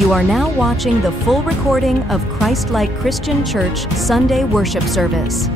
You are now watching the full recording of Christ-Like Christian Church Sunday Worship Service.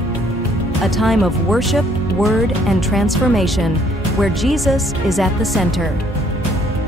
A time of worship, word, and transformation where Jesus is at the center.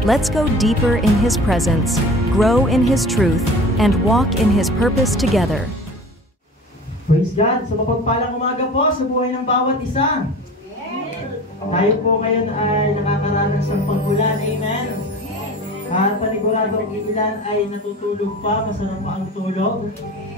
Let's go deeper in His presence, grow in His truth, and walk in His purpose together. Praise God! Sa mapagpalang umaga po sa buhay ng bawat isa. Tayo po ngayon ay nakakaranas ng pag-ulan. Amen. At paniguradong ilan ay natutulog pa, masarap pa ang tulog.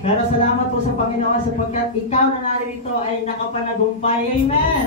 Pero salamat po sa Panginoon sapagkat ikaw na narito ay nakapanagumpay. Amen.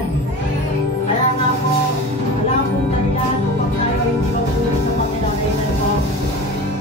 Kaya nga po, wala pong dahilan upang tayo hindi magpuri sa Panginoon. Amen po.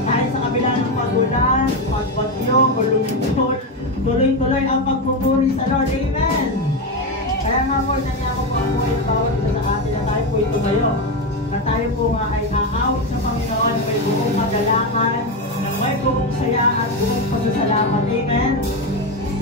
Dahil sa kabila ng pag-ulan, pagbagyo, ulungkot, tuloy-tuloy ang pagpupuri sa Lord. Amen. Kaya nga po, nangyako po ang buhay ng bawat isa sa atin na tayo po ito ngayon. Na tayo po nga ay aawit sa Panginoon, may buong kagalakan, na may buong saya at buong pasasalamat. Amen.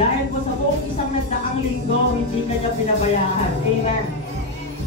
Dahil po sa buong isang nagdaang linggo, hindi kanya pinabayaan. Amen.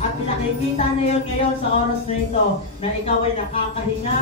At pinakikita na yun ngayon sa oras na ito, na ikaw ay nakakahinga,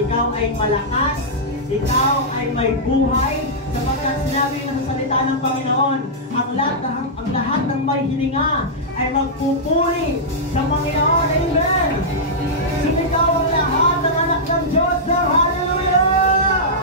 ikaw ay malakas, ikaw ay may buhay, sapagkat sinabi na sa salita ng Panginoon, ang lahat ng may hininga ay magpupuri sa Panginoon. Amen! Sumigaw ang lahat ng anak ng Diyos na hallelujah!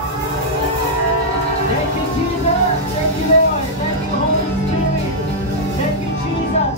Thank you, Jesus! Thank you, Lord! Thank you, Holy Spirit! Thank you, Jesus!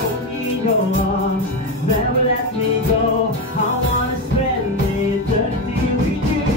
Only your arms never let me go. I wanna spend eternity with you.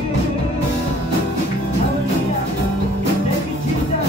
Hallelujah. Thank you, Jesus.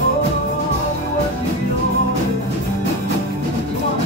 Oh, we worship you, Lord. Come on.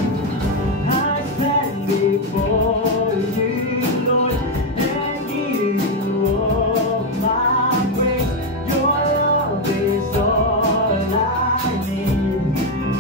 I stand before you, Lord, and give you all my praise. Your love is all I need.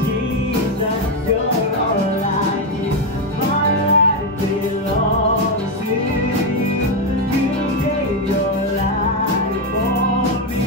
Jesus, you're all I need. My life belongs to you. You gave your life for me.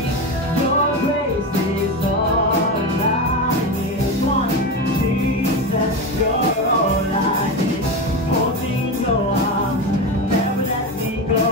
Your grace is all I need. One, Jesus, you're all I need. Holding your arms, never let me go.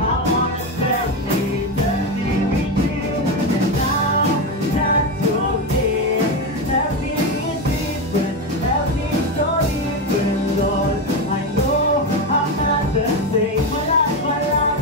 I wanna spend eternity with you. And now that you're here, everything is different, everything's so different, Lord. I know I'm not the same, my life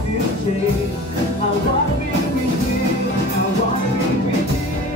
you changed. I wanna be with you, I wanna be with you.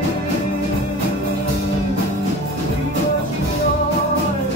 We worship you, Lord.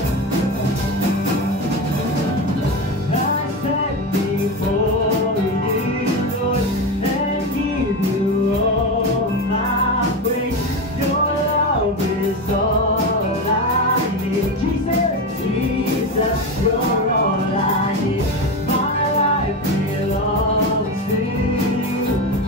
I stand before you, Lord, and give you all my praise. Your love is all I need. Jesus, Jesus, you're all I need. My life belongs to you.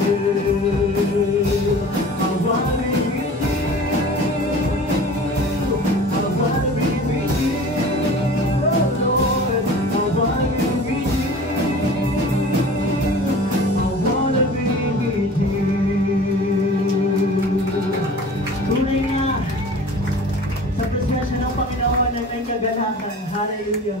kasiyahan. Hallelujah.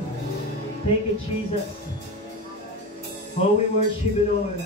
Thank you, Jesus. Oh, we worship you, Lord.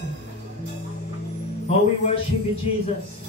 Oh, we worship you, Jesus.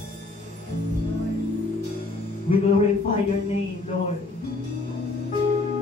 We glorify your name, Lord.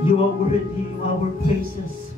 You are worthy of our praises.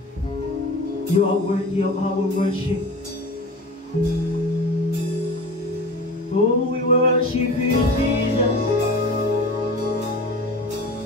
You are worthy of our worship. Oh, we worship you, Jesus.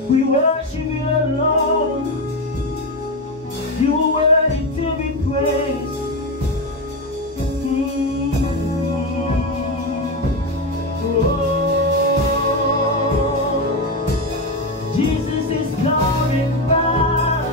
We worship you alone. You are worthy to be praised. Jesus is coming back.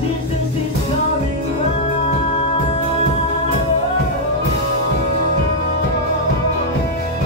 Jesus is coming back.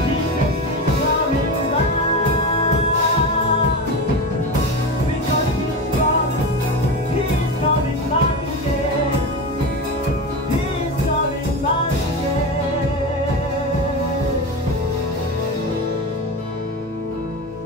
Jesus is coming back. Because he's coming back again. He's coming back again.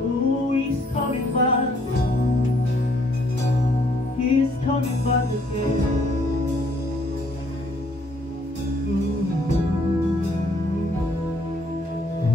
Oh, he's coming back. He's coming back again.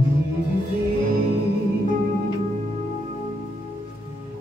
We believe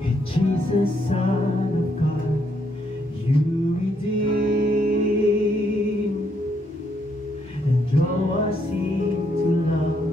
in Jesus, Son of God. You redeem and draw us into love.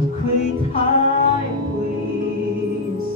A great high priest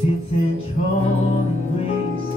sits enthroned in grace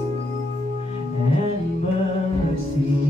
and mercy.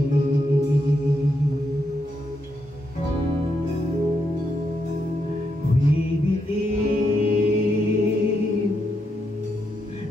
We believe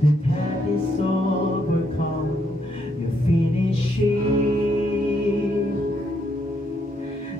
that death is overcome. You're finishing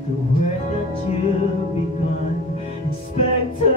the work that you've begun. Expectantly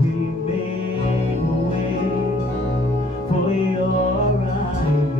we make a way for your arriving.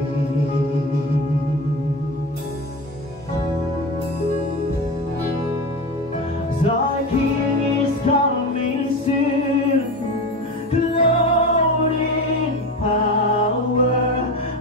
Our King is coming soon, clothed in power,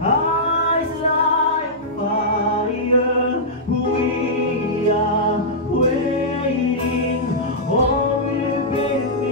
eyes like fire. We are waiting. All we'll be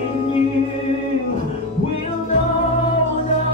in you. We'll know the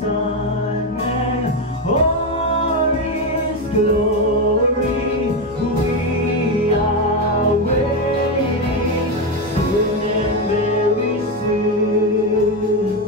Son and all His glory. We are waiting soon and very soon.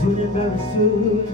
Soon and very soon.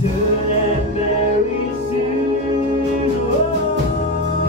Soon and very soon. Oh,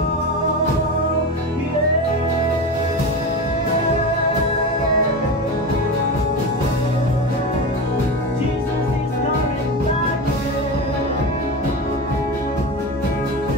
yeah. Jesus is coming back again.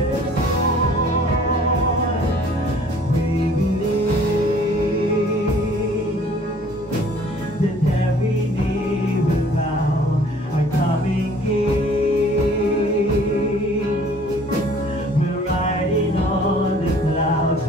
Yes, Lord. We believe that every knee will bow. Our coming King. We're riding on the clouds.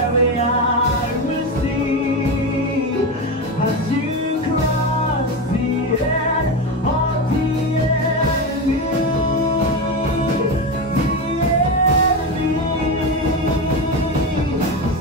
Every eye will see as you cross the end of the enemy.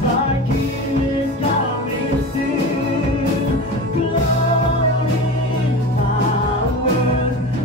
Our King is coming soon. Glory in power,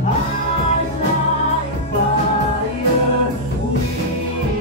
eyes like fire. We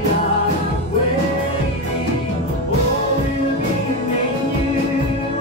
are waiting. Oh, we'll be in you.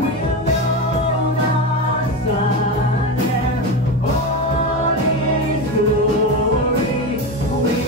We'll know the Son and all His glory. We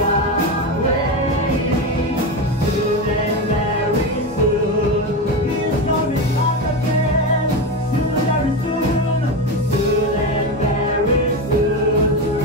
are waiting. Soon and very soon. He's coming back again. Soon and very soon. Soon and very soon.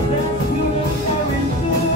That's soon and very soon.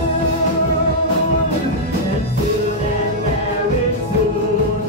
And soon and very soon.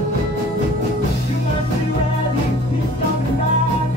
You must be ready. He's coming back.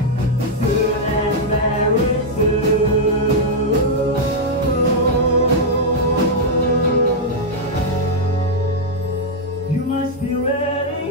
Soon and very soon. You must be ready,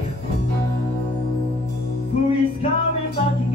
for He's coming back again.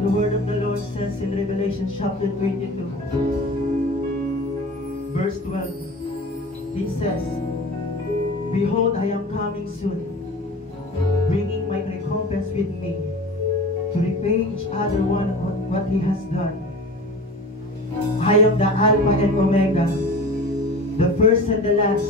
The word of the Lord says in Revelation chapter 22, verse 12, it says, "Behold, I am coming soon, bringing my recompense with me, to repay each other one what he has done. I am the Alpha and Omega, the first and the last,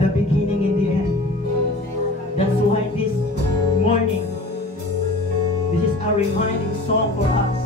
the beginning and the end." That's why this morning, this is a reminding song for us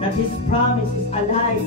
that His promise is alive.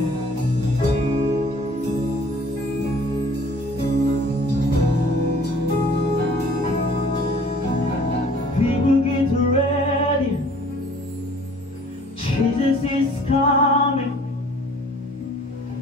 People get ready, Jesus is coming.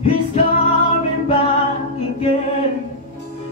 He's coming back again.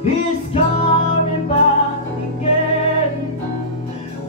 He's coming back again.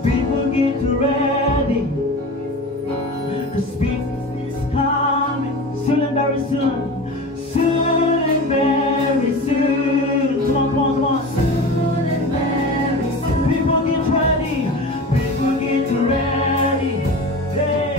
People get ready. The Spirit is coming soon and very soon. Soon and very soon. Come on, come on, come on. Soon and very soon. People get ready. People get ready. Hey,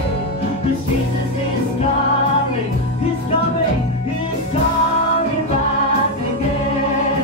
the Jesus is coming. He's coming. He's coming back again.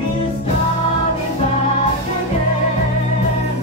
He's coming back again.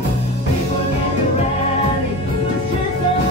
People get ready. The Jesus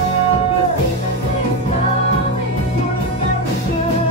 is coming. Soon and very soon.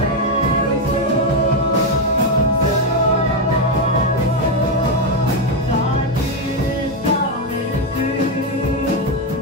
Very soon. Soon and very soon. Our King is coming soon.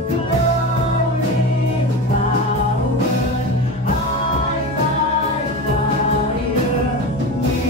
Glory and power. High by fire. We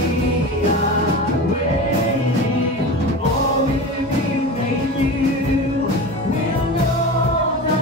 are waiting. Oh, we will make you. We'll know the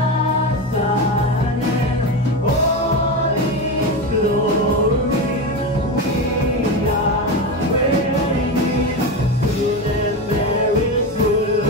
sun and all His glory. We are waiting. Soon and very soon.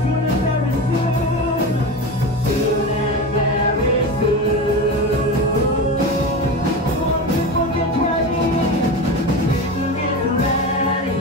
Soon and very soon. Soon and very soon. Come on, people get ready. People get ready.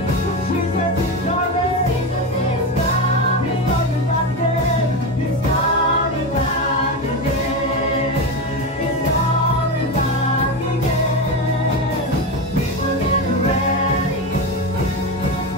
Jesus is coming. Jesus is coming. He's coming back again. He's coming back again. He's coming back again. People get ready.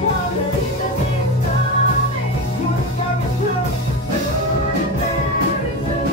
Coming. Jesus is coming. Soon and very soon. Soon and very soon.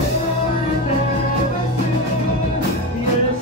Soon and very soon. Yes,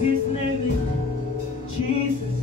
His name is Jesus,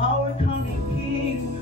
our coming King.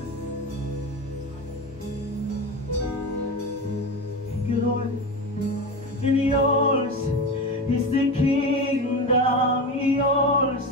Thank you, Lord. And yours is the kingdom, yours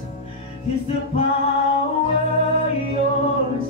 is the power, yours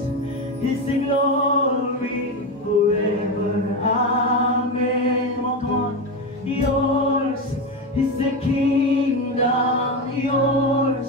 is the glory forever. Amen. Come on, come on. Yours is the kingdom, yours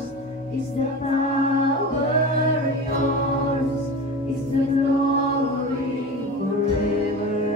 is the power, yours is the glory forever.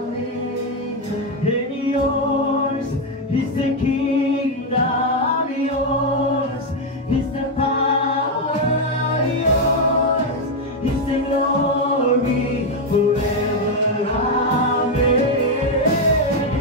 Amen. And yours is the kingdom, yours is the power, yours is the glory forever. Amen.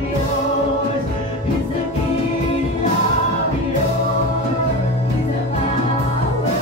Yours is the kingdom, yours is the power,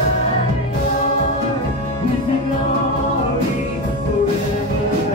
yours is the glory forever.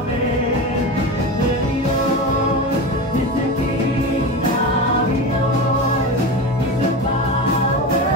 Amen. And yours is the kingdom, yours is the power,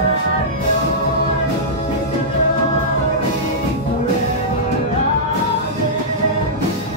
yours is the glory forever. Amen.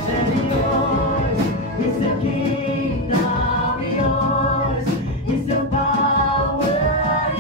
And yours is the kingdom, yours is the power,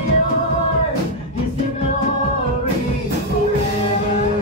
yours is the glory forever.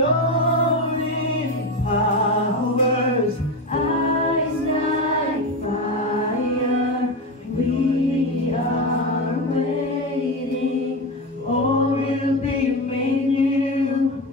Loaded powers, eyes like fire. We are waiting. All will be made new.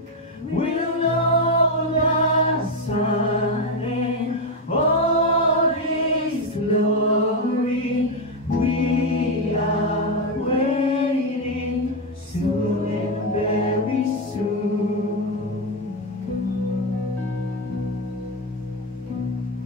We'll know the sun and all His glory. We are waiting soon and very soon.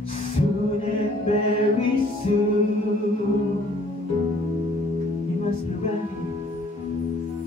Soon and very soon. You must be ready.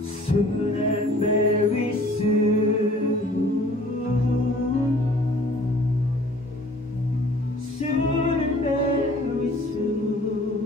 Soon and very soon. Soon and very soon.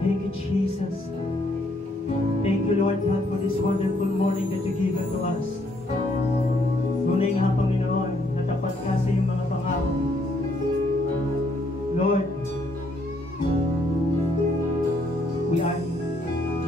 Thank you, Jesus. Thank you, Lord God, for this wonderful morning that you give to us. Tunay nga, Panginoon, natapat ka sa iyong mga pangako. Lord, we are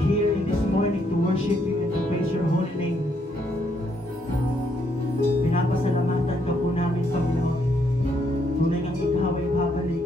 here in this morning to worship you and to praise your holy name. Pinapasalamatan ka po namin, Panginoon. Tunay nga ikaw ay babalik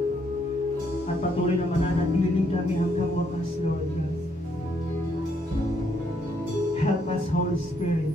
at patuloy na mananatiling kami hanggang wakas, Lord God. Help us, Holy Spirit.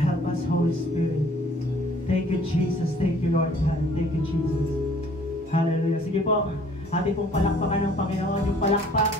Help us, Holy Spirit. Thank you, Jesus. Thank you, Lord God. Thank you, Jesus. Hallelujah. Sige po, ating pong palakpakan ng Panginoon, yung palakpak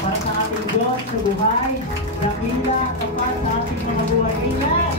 para sa ating Diyos sa buhay, dakila, tapat sa ating mga buhay. Amen!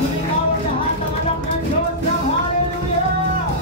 Sumikawag lahat ang anak ng Diyos ng Hallelujah!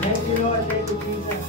Thank you, Lord. Thank you, Jesus.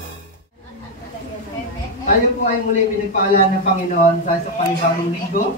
Tayo po ay muli pinagpaalaan ng Panginoon sa isang panibagong linggo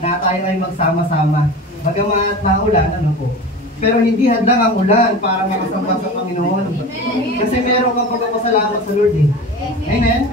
na tayo ay magsama-sama. Bagamat maulan, ano po? Pero hindi hadlang ang ulan para makasamba sa Panginoon. Kasi meron kang pagpapasalamat sa Lord eh. Amen?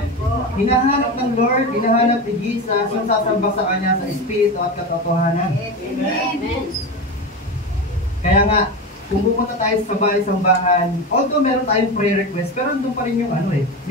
Hinahanap ng Lord, hinahanap ni Jesus yung sasamba sa Kanya sa Espiritu at katotohanan. Amen. Kaya nga, kung pumunta tayo sa bahay-sambahan, although meron tayong prayer request, pero andun pa rin yung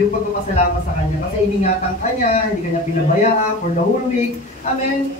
yung pagpapasalamat sa Kanya. Kasi iningatan ka niya, hindi ka niya pinabayaan for the whole week. Amen?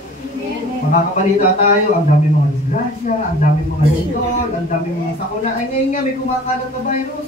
Makakabalita tayo, ang dami mga disgrasya, ang dami mga lindol, ang dami mga sakuna. Ay ngayon nga, may kumakalat na virus.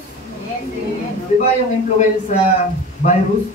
Diba yung influenza virus?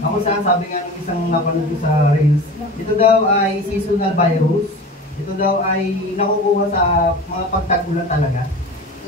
Ako sabi nga ng isang napanood ko sa Reels, ito daw ay seasonal virus. Ito daw ay nakukuha sa mga pagtag-ulan talaga.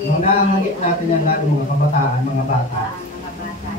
Nung nahagit natin yan lalo mga kabataan, mga bata.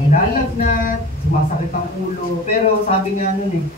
Nilalagnat, sumasakit ang ulo. Pero sabi nga nun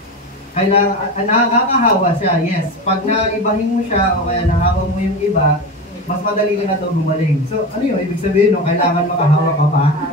kailangan, nakakahawa siya, yes. Pag naibahin mo siya o kaya nahawa mo yung iba, mas madali ka na ito gumaling. So, ano yun? Ibig sabihin, no, kailangan makahawa ka pa.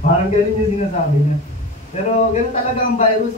Parang ganun yung sinasabi niya. Pero ganun talaga ang virus.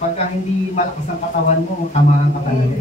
Pagka hindi malakas ang katawan mo, tamaan ka talaga.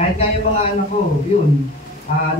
Kahit nga yung mga ano ko, yun.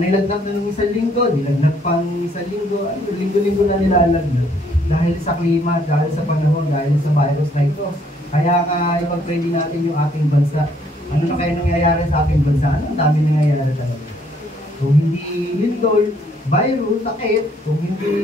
Nilagnat na ng isang linggo, nilagnat pang isang linggo, linggo-linggo na nilalagnat. Dahil sa klima, dahil sa panahon, dahil sa virus na ito. Kaya ipag-pray din natin yung ating bansa. Ano na kayo nangyayari sa ating bansa? Ano ang dami nangyayari talaga? Kung hindi lindol, virus, sakit, kung hindi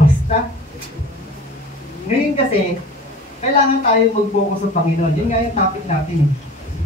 basta. Ngayon kasi, kailangan tayo mag-focus sa Panginoon. Yun nga yung topic natin.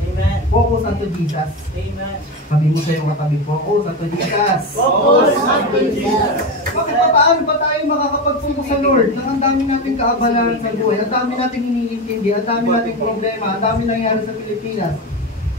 Amen. Focus unto Jesus. Amen. Sabi mo sa iyong katabi, focus unto Jesus. Focus unto Jesus. Bakit paano ba tayo makakapag-focus sa Lord? Nang ang dami nating kaabalahan sa buhay, ang dami nating iniintindi, ang dami nating problema, ang dami nangyayari sa Pilipinas,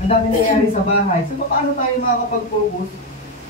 ang dami nangyayari sa bahay. So paano tayo makakapag-focus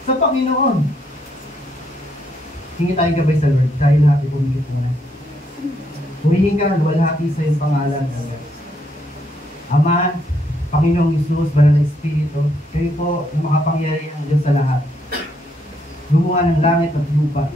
sa Panginoon? Hingi tayong gabay sa Lord dahil happy pumikit mo na. Humihingi ka, luwalhati sa iyong pangalan. Ama, Panginoong Isus, Banal na Espiritu, kayo po yung makapangyarihan Diyos sa lahat. Gumawa ng langit at lupa.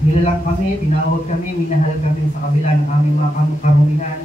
Nilalang kami, tinawag kami, minahal kami sa kabila ng aming mga karumihan,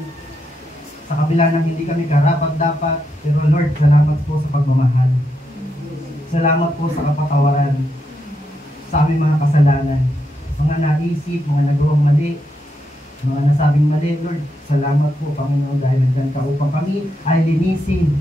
sa kabila ng hindi kami karapat-dapat. Pero Lord, salamat po sa pagmamahal. Salamat po sa kapatawaran sa aming mga kasalanan. Mga naisip, mga nagawang mali, mga nasabing mali, Lord, salamat po, Panginoon, dahil nandyan ka upang kami ay linisin,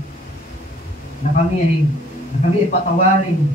na kami ay patawarin,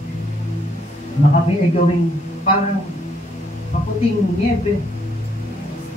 na kami ay gawing parang paputing niebe.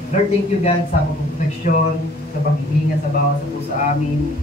Lord, thank you God sa protection, sa pag-iingat sa bawat sa puso amin.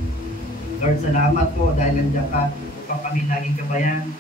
Lord, salamat po dahil nandiyan ka upang kami laging gabayan.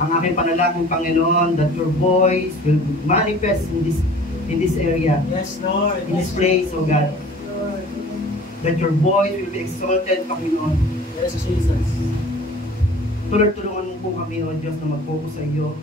Ang aking panalangin, Panginoon, that your voice will manifest in this area. Yes, Lord. In this place, oh God. That your voice will be exalted, Panginoon. Yes, Jesus. Tulungan mo po kami, O Diyos, na mag-focus sa iyo.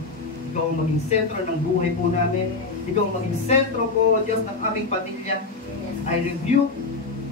Ikaw ang maging sentro ng buhay po namin. Ikaw ang maging sentro po, O Diyos, ng aming pamilya. I rebuke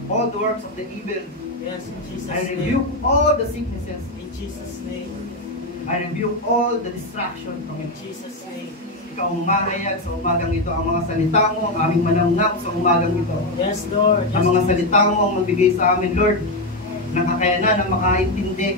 all the works of the evil. Yes, in Jesus' I name. rebuke all the sicknesses. In Jesus' name. I rebuke all the distraction from In it. Jesus' name. Ikaw ang mahayag sa umagang ito. Ang mga salita mo, ang aming manamnam sa umagang ito. Yes, Lord. Yes, Ang mga salita mo ang magbigay sa amin, Lord, ng kakayanan na makaintindi.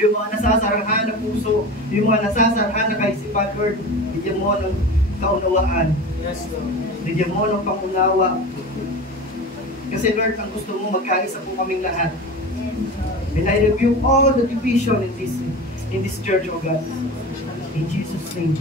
Yung mga nasasarahan na puso, yung mga nasasarahan na kaisipan, Lord, bigyan mo ng kaunawaan. Yes, Lord. Bigyan mo ng pangunawa. Kasi Lord, ang gusto mo, magkaisa po kaming lahat. And I rebuke all the division in this church, O God. In Jesus' name.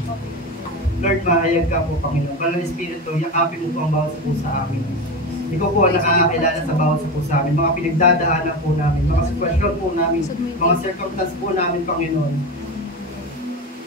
Lord, mahayag ka po, Panginoon. Banal Espiritu, yakapin mo po ang bawat sa puso sa amin. Ikaw po ang nakakakilala sa bawat sa puso sa amin. Mga pinagdadaanan po namin, mga sitwasyon po namin, mga circumstance po namin, Panginoon.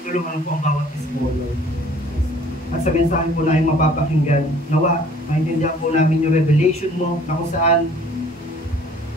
Tulungan po ang bawat isa po, Lord. At sa mensahe po namin mapapakinggan, nawa, maintindihan po namin yung revelation mo na kung saan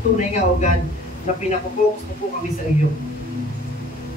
tunay nga, O God, na pinapokus mo po kami sa iyo.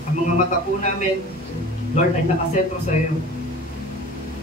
Ang mga mata po namin, Lord, ay nakasentro sa iyo.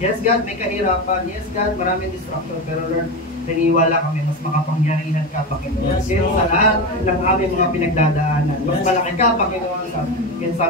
Yes, God, may kahirapan. Yes, God, maraming distraction. Pero Lord, naniniwala kami, mas makapangyarihan ka, Panginoon. Yes, Kaya Lord. sa lahat ng aming mga pinagdadaanan, mas Yes. malaki ka, Panginoon, sa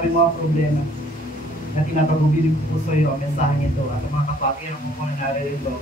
aming mga problema na tinatagubilin po sa iyo ang mensaheng ito at ang mga kapatiran mo na naririto.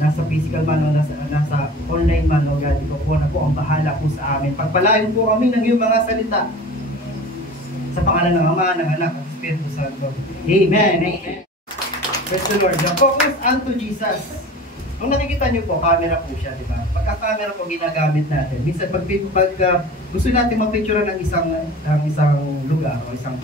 Nasa physical man o nasa online man, O God, ikaw po na po ang bahala po sa amin. Pagpalain po kami ng iyong mga salita. Sa pangalan ng Ama, ng Anak, at Espiritu Santo. Amen. Amen. Praise the Lord. The focus unto Jesus. Kung nakikita niyo po, camera po siya, di ba? Pagka-camera po ginagamit natin. Minsan, pag gusto natin mag-picture ng isang lugar o isang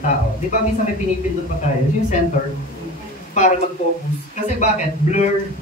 tao, di ba minsan may pinipindot pa tayo, yung center, para mag-focus. Kasi bakit? Blur.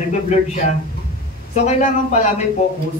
Nagbe-blur siya. So, kailangan pala may focus.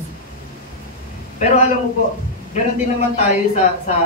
Pero alam mo po, ganoon din naman tayo sa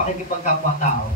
pakikipagkapwa-tao.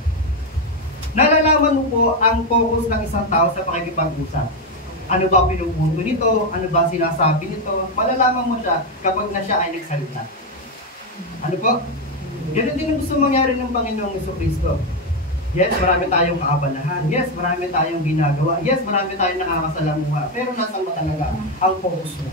Nalalaman mo po ang focus ng isang tao sa pakikipag-usap. Ano ba pinupunto nito? Ano ba sinasabi nito? Malalaman mo siya kapag na siya ay nagsalita. Ano po? Ganun din ang gusto mangyari ng Panginoong Jesucristo. Yes, marami tayong kaabalahan. Yes, marami tayong ginagawa. Yes, marami tayong nakakasalamuha. Pero nasaan ba talaga ang focus mo?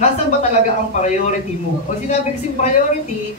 Nasaan ba talaga ang priority mo? O sinabi kasi priority,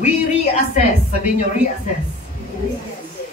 we reassess. Sabi nyo, reassess.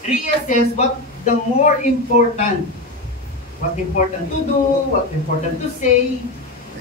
Reassess what the more important. What important to do, what important to say.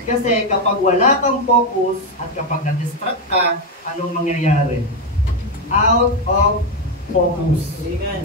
Kasi kapag wala kang focus at kapag na-distract ka, anong mangyayari? Out of focus. Amen.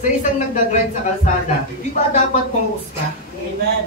Sa isang nagdadrive sa kalsada, di ba dapat focus ka? Amen.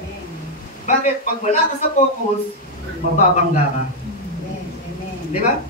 Bakit? Pag wala ka sa focus, mababangga ka. Di ba?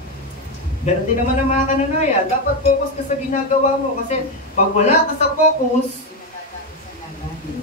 Ganun din naman ang mga kananaya. Dapat focus ka sa ginagawa mo. Kasi pag wala ka sa focus,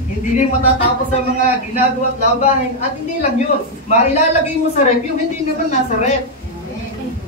hindi rin matatapos sa mga ginagawa at labahin. At hindi lang yun. Mailalagay mo sa rep yung hindi naman nasa rep.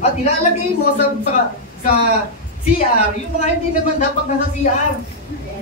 At ilalagay mo sa CR yung mga hindi naman dapat nasa CR.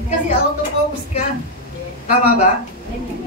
Kasi out of focus ka. Tama ba?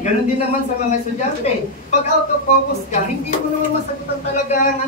Ganon din naman sa mga estudyante. Pag out of focus ka, hindi mo naman masagutan talaga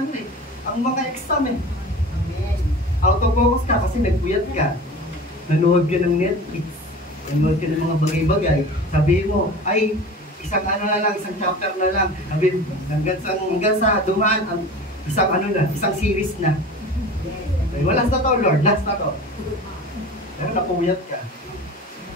ang mga exam eh. Out of focus ka kasi nagpuyat ka. Nanood ka ng Netflix. Nanood ka ng mga bagay-bagay. Sabihin mo, ay, isang chapter na lang. Sabihin, hanggang sa dumaan, isang series na. Okay, last na to, Lord. Last na to. Pero napuyat ka.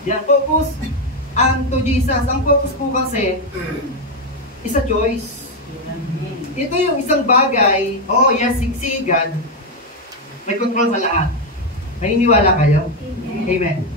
Yan, focus unto Jesus. Ang focus po kasi is a choice. Ito yung isang bagay, yes, si God, may control sa lahat. Naniniwala kayo? Amen.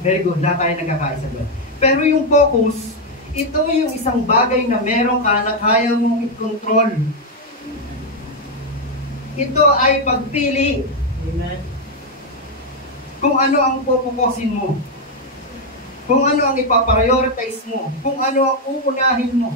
Very good. Lahat tayo nagkakaisa doon. Pero yung focus, ito yung isang bagay na meron ka na kaya mong i-control. Ito ay pagpili. Amen. Kung ano ang pupukosin mo. Kung ano ang ipaprioritize mo, kung ano ang uunahin mo.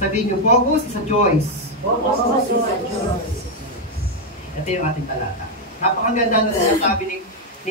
Sabihin niyo, focus is a choice. Ito yung ating talata. Napakaganda na sinasabi ni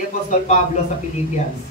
Apostol Pablo sa Philippians.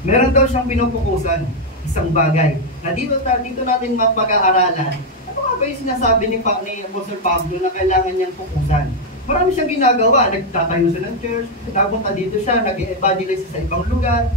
Meron daw siyang pinupukusan, isang bagay. Na dito natin mapag-aaralan. Ano nga ba yung sinasabi ni Apostol Pablo na kailangan niyang pukusan? Marami siyang ginagawa. Nagtatayo siya ng church, napunta dito siya, nag-evangelize sa ibang lugar.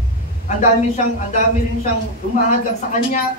Ang dami rin siyang umahadlang sa kanya,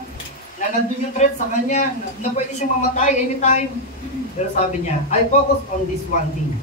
na nandun yung threat sa kanya, na pwede siyang mamatay anytime. Pero sabi niya, I focus on this one thing.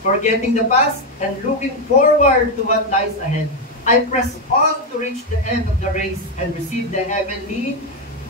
Forgetting the past and looking forward to what lies ahead. I press on to reach the end of the race and receive the heavenly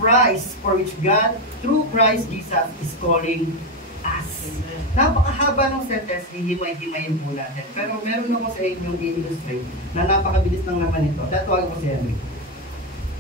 prize for which God, through Christ Jesus, is calling us. Napakahaba ng sentence, hihimay-himayin po natin. Pero meron ako sa inyong i-illustrate na napakabilis ng naman ito. Tatuwag ko si Henry.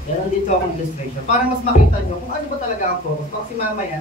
Meron dito akong illustration. Para mas makita nyo kung ano ba talaga ang focus. Kasi mamaya,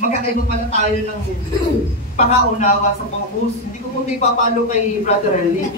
magkakaiba pala tayo ng pakaunawa sa focus. Hindi ko kung ipapalo kay Brother Henry.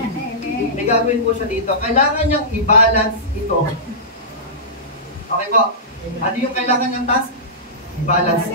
May gagawin po siya dito. Kailangan niyang i-balance ito. Okay po. Ano yung kailangan niyang task? I-balance.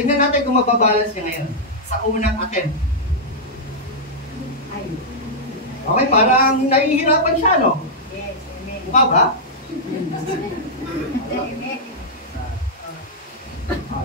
Tingnan natin kung mababalance niya ngayon sa unang attempt. Okay, parang nahihirapan siya, no? Yes, amen. Mukha ba?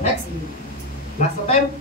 Next. Last attempt.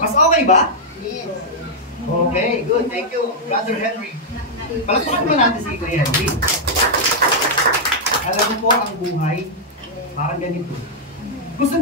Mas okay ba? Yes. Okay, good. Thank you, Brother Henry. Palagpakan mo natin si Kuya Henry. Alam mo po, ang buhay, parang ganito. Gusto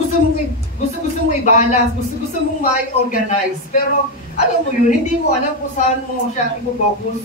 mo i-balance, gusto mong ma-organize, pero alam mo yun, hindi mo alam kung saan mo siya ipo-focus.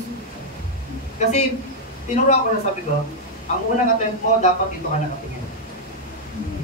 Kasi tinuruan ko na, sabi ko, ang unang attempt mo, dapat dito ka nakatingin.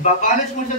Babalance mo siya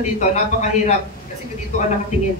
dito, napakahirap, kasi dito ka nakatingin.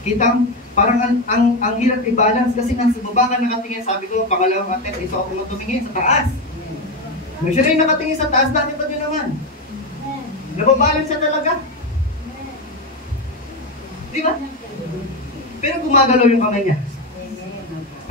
Kita, parang ang hirap i-balance, kasi nang sa baba ka nakatingin, sabi ko, pangalawang attempt, ito ako tumingin sa taas. Nung siya rin nakatingin sa taas, nakita nyo naman. Nababalance siya talaga. Di ba? Pero gumagalaw yung kamay niya.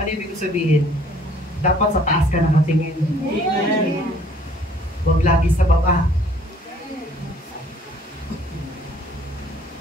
Ano ibig sabihin? Dapat sa taas ka nakatingin. Huwag lagi sa baba.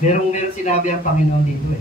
Merong sinabi ang Panginoon dito eh.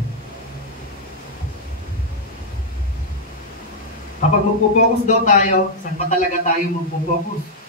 Kapag magpo-focus daw tayo, saan pa talaga tayo magpo-focus?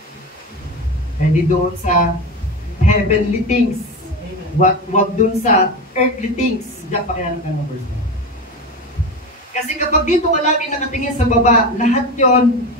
Hindi doon sa heavenly things. Wag doon sa earthly things. Diyan pakialam ka ng verse na. Kasi kapag dito ka lagi nakatingin sa baba, lahat yon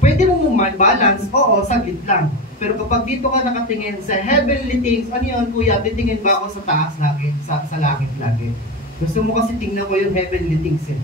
pwede mo balance, oo, saglit lang. Pero kapag dito ka nakatingin sa heavenly things, ano yun, kuya, titingin ba ako sa taas lagi, sa langit lagi? Gusto mo kasi tingnan ko yung heavenly things eh.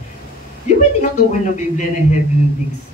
Yung may tinatukoy ng Biblia ng heavenly things.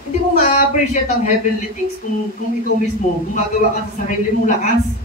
Hindi mo ma-appreciate ang heavenly things kung ikaw mismo gumagawa ka sa sarili mong lakas.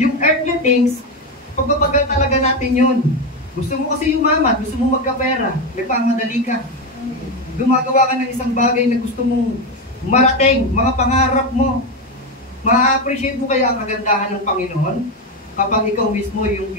Yung earthly things, pagpapagal talaga natin yun. Gusto mo kasi yumaman, gusto mo magkapera, nagpamadali ka. Gumagawa ka ng isang bagay na gusto mong marating, mga pangarap mo. Ma-appreciate mo kaya ang kagandahan ng Panginoon kapag ikaw mismo yung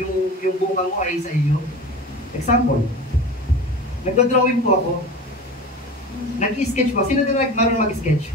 bunga mo ay sa iyo. Example, nagdo-drawing po ako. Nag-sketch po. Sino din marunong mag-sketch?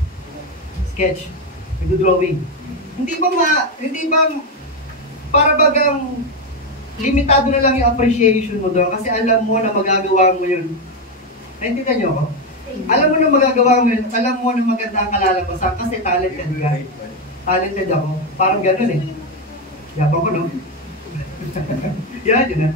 Sketch. Nagdo-drawing. Hindi ba para bagang limitado na lang yung appreciation mo doon kasi alam mo na magagawa mo yun. Naintindihan niyo ako? Alam mo na magagawa mo yun. Alam mo na maganda ang kalalabasan kasi talented ka. Talented ako. Parang ganun eh. Yapang ko, no? Yan, yun na.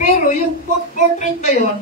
Pero yung portrait na yun,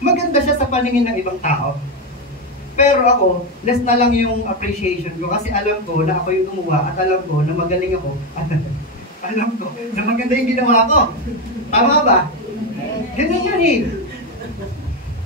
maganda siya sa paningin ng ibang tao. Pero ako, less na lang yung appreciation ko kasi alam ko na ako yung gumawa at alam ko na magaling ako. Alam ko na maganda yung ginawa ko. Tama ba? Ganun yan eh.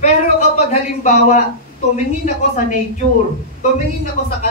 Pero kapag halimbawa, tumingin ako sa nature, tumingin ako sa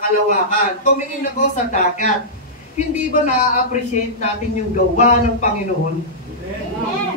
kalawakan, tumingin ako sa dagat, hindi ba na-appreciate natin yung gawa ng Panginoon?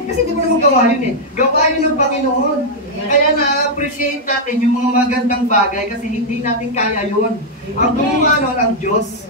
Kasi di mo naman gawa yun eh. Gawa yun ng Panginoon. Kaya na-appreciate natin yung mga magandang bagay kasi hindi natin kaya yun. Ang gumawa nun ang Diyos.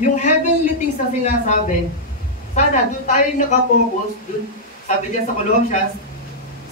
Yung heavenly things na sinasabi, sana doon tayo nakapokus, doon, sabi diyan sa Colossians,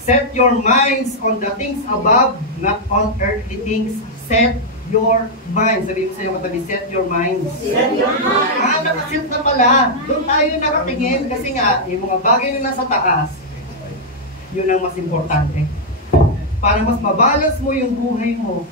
set your minds on the things above, not on earthly things. Set your minds. Sabihin mo sa iyo katabi, set your minds. Set your minds. Nakasit na pala. Doon tayo nakatingin kasi nga, yung mga bagay na nasa taas, yun ang mas importante. Para mas mabalance mo yung buhay mo,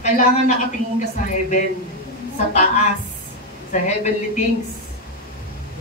kailangan nakatingin ka sa heaven, sa taas, sa heavenly things.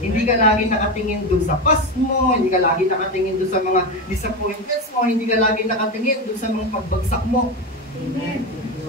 Hindi ka lagi nakatingin dun sa past mo, hindi ka lagi nakatingin dun sa mga disappointments mo, hindi ka lagi nakatingin dun sa mga pagbagsak mo. Amen.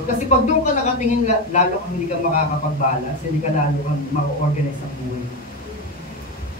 Kasi pag doon ka nakatingin, lalo kang hindi ka makakapag-balance, hindi ka lalo kang maka-organize sa buhay.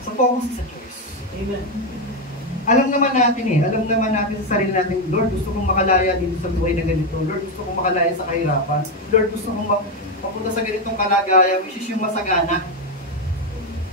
So focus sa choice. Amen. Alam naman natin sa sarili natin, Lord, gusto kong makalaya dito sa buhay na ganito. Lord, gusto kong makalaya sa kahirapan. Lord, gusto kong mapunta sa ganitong kalagayan, which is yung masagana.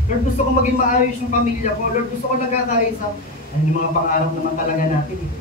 Lord, gusto kong maging maayos yung pamilya ko. Lord, gusto ko nagkakaisa. Ano yung mga pangarap naman talaga natin eh.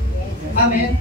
Amen?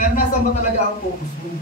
Pero nasaan ba talaga ang focus mo?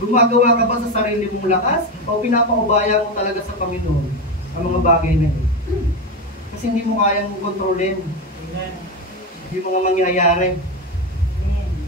Gumagawa ka ba sa sarili mong lakas? O pinapaubaya mo talaga sa Panginoon ang mga bagay na yun? Kasi hindi mo kayang kontrolin yung mga mangyayari.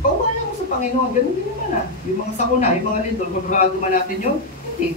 Paubaya mo sa Panginoon. Ganun din naman ah. Yung mga sakuna, yung mga lindol, kontrolado man natin yun? Hindi.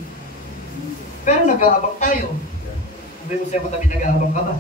Pero nag-aabang tayo. Sabi mo sa'yo katabi, nag-aabang ka ba?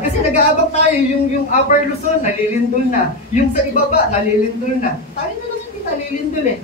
Kasi nag-aabang tayo, yung upper Luzon, nalilindol na. Yung sa ibaba, nalilindol na. Tayo na lang hindi nalilindol eh.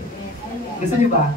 Gusto nyo ba?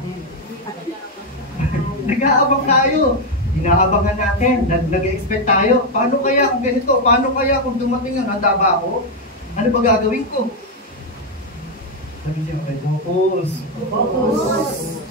Nag-aabang tayo. Inaabangan natin. Nag-expect tayo. Paano kaya kung ganito? Paano kaya kung dumating yun? Handa ba ako? Ano ba gagawin ko? Sabi siya, okay, focus.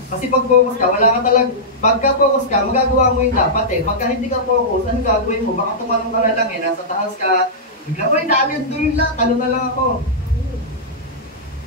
Kasi pag focus ka, wala ka talaga. Pagka focus ka, magagawa mo yung dapat eh. Pagka hindi ka focus, ano gagawin mo? Baka tumanong ka na lang eh. Nasa taas ka. Bigla, ay, nalindol na. Talo na lang ako.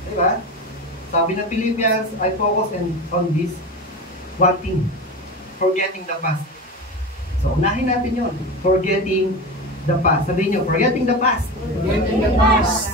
Diba? Sabi ng Philippians, I focus on this one thing. Forgetting the past. So, unahin natin yun. Forgetting the past. Sabihin nyo, forgetting the past. Forgetting the past.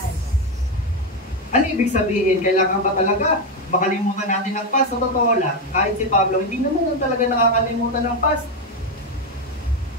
Ano ibig sabihin? Kailangan ba talaga makalimutan natin ang past? Sa totoo lang, kahit si Pablo, hindi naman talaga nakakalimutan ng past.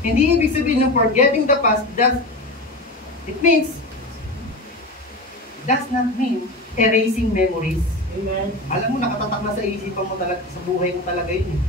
Hindi ibig sabihin ng forgetting the past, it does not mean erasing memories. Amen. Alam mo, nakatatak na sa isipan mo talaga, sa buhay mo talaga yun eh.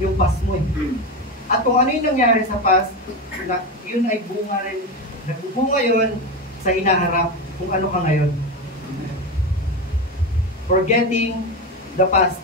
Yung past mo eh. At kung ano yung nangyari sa past, yun ay bunga rin. Nagbubunga yun sa hinaharap kung ano ka ngayon. Forgetting the past.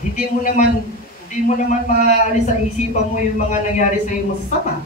Hindi mo naman maaalis sa isipan mo yung mga nangyari sa iyo masasama.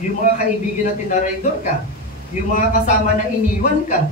Yung mga kaibigan na tinaraydor ka. Yung mga kasama na iniwan ka.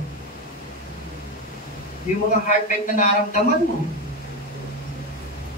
Yung mga heartbreak na naramdaman mo.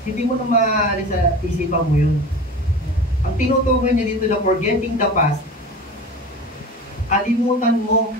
Hindi mo na maaalis sa isipan mo yun. Ang tinutukoy niya dito na forgetting the past, kalimutan mo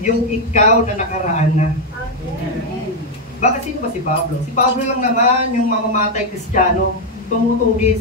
yung ikaw na nakaraan na. Bakit sino ba si Pablo? Si Pablo lang naman yung mamamatay Kristiyano, tumutugis.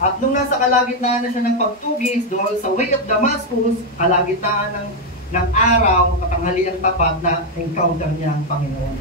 At nung nasa kalagitnaan na siya ng pagtugis, doon sa way of Damascus, kalagitnaan ng araw, katanghaliang tapat na encounter niya ang Panginoon.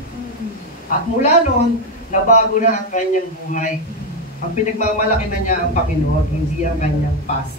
At mula noon, nabago na ang kanyang buhay. Ang pinagmamalaki na niya ang Panginoon, hindi ang kanyang past.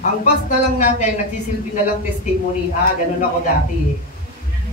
Ang past na lang natin, nagsisilbi na lang testimony, ganun ako dati eh.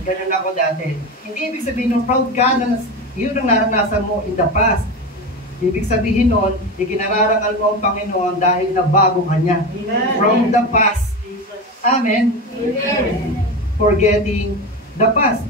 Ganun ako dati. Hindi ibig sabihin nung proud ka na yun ang naranasan mo in the past. Ibig sabihin nun, ikinararangal mo ang Panginoon dahil nabago ka niya. Amen. From the past. Amen. Amen. Forgetting the past.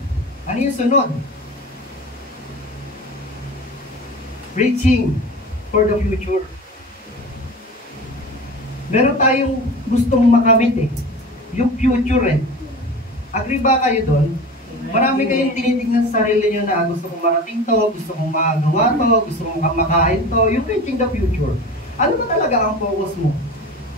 Ano yung sunod? Reaching for the future. Meron tayong gustong makamit eh. Yung future eh. Agree ba kayo doon? Marami kayong tinitignan sa sarili nyo na gusto kong marating to, gusto kong magawa to, gusto kong makain to. Yung reaching the future. Ano ba talaga ang focus mo?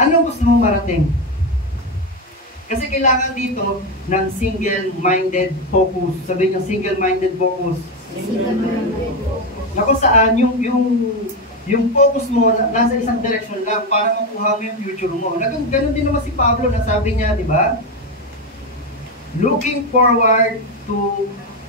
Ano gusto mong marating? Kasi kailangan dito ng single-minded focus. Sabihin nyo, single-minded focus. Na kung saan yung yung focus mo nasa isang direction lang para makuha mo yung future mo. Ganun din naman si Pablo na sabi niya, di ba? Looking forward to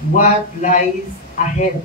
what lies ahead.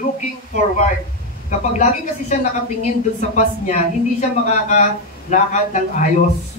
Looking forward. Kapag lagi kasi siya nakatingin dun sa past niya, hindi siya makakalakad ng ayos.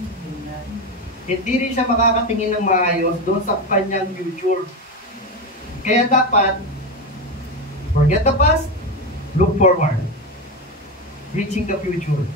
Hindi rin siya makakatingin ng maayos doon sa kanyang future. Kaya dapat, forget the past, look forward. Reaching the future.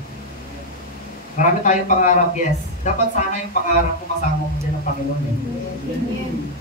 Marami tayong pangarap, yes. Dapat sana yung pangarap mo kasama mo dyan ng Panginoon. Eh.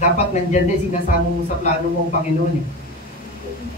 Dapat nandyan din, sinasama mo sa plano mo ang Panginoon. Eh.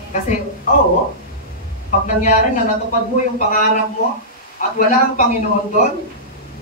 Kasi, oo, pag nangyari na natupad mo yung pangarap mo at wala ang Panginoon doon,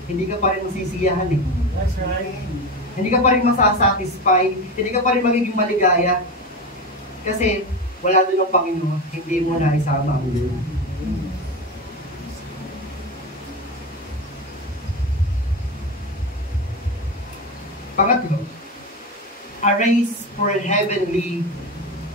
hindi ka pa rin masisiyahan. Eh. That's right. Hindi ka pa rin masasatisfy, hindi ka pa rin magiging maligaya. Kasi, wala doon ang Panginoon, hindi mo na isama ang Diyos. Pangatlo, a race for a heavenly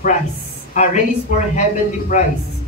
prize. A race for a heavenly prize.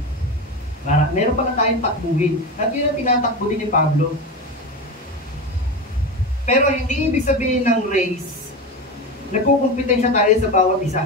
Meron pala tayong takbuhin. At yun ang tinatakbo din ni Pablo. Pero hindi ibig sabihin ng race, nagkukumpetensya tayo sa bawat isa.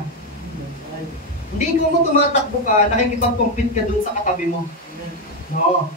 Hindi ko mo tumatakbo ka, nakikipag-compete ka dun sa katabi mo. No.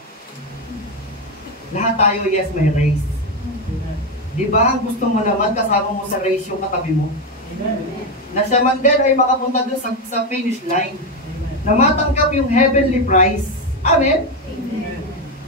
Lahat tayo, yes, may race. Di ba? Ang gusto mo naman, kasama mo sa race yung katabi mo. Na siya man din ay makapunta dun sa finish line. Na matanggap yung heavenly prize. Amen?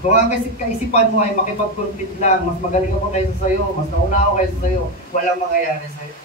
Kung ang kaisipan mo ay makipag-compete lang, mas magaling ako kaysa sa'yo, mas nauna ako kaysa sa'yo, walang mangyayari sa'yo.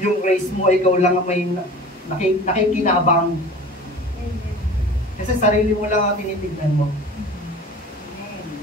Yung race mo, ikaw lang ang may nakikinabang. Kasi sarili mo lang ang tinitignan mo.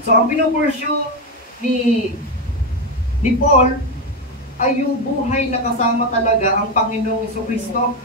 So, ang pinupursue ni Paul ay yung buhay na kasama talaga ang Panginoong Jesucristo.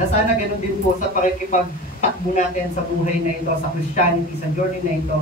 Na sana ganun din po sa pakikipagtakbo natin sa buhay na ito, sa Christianity, sa journey na ito,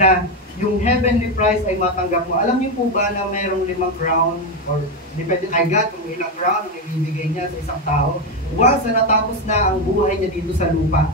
na yung heavenly prize ay matanggap mo. Alam niyo po ba na mayroong 5 crown, or depende kay God kung ilang crown ang ibibigay niya sa isang tao, once na natapos na ang buhay niya dito sa lupa.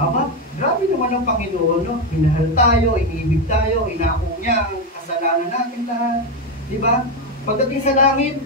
Aba, grabe naman ang Panginoon, no? Minahal tayo, iniibig tayo, inako niya ang kasalanan natin lahat. Diba? Pagdating sa langit,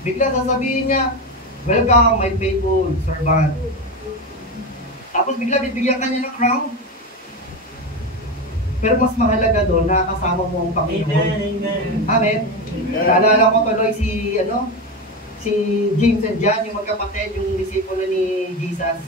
bigla sasabihin niya, welcome, my faithful servant. Tapos bigla bibigyan ka niya ng crown. Pero mas mahalaga doon, nakakasama mo ang Panginoon. Amen. Amen. Naalala ko tuloy si James and John, yung magkapatid, yung disipulo ni Jesus.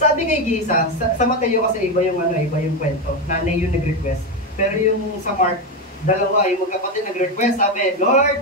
Sabi kay Jesus, sa Mateo kasi iba yung kwento. Nanay yung nag-request. Pero yung sa Mark, dalawa, yung magkapatid nag-request, sabi, Lord,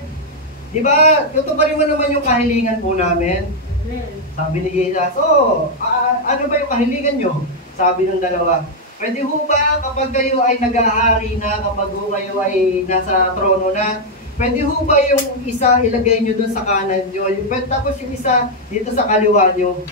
di ba, tutuparin mo naman yung kahilingan po namin? Sabi ni Jesus, ano ba yung kahilingan nyo? Sabi ng dalawa, pwede ho ba kapag kayo ay nag-ahari na, kapag kayo ay nasa trono na, pwede ho ba yung isa ilagay nyo dun sa kanan nyo? Tapos yung isa dito sa kaliwa nyo?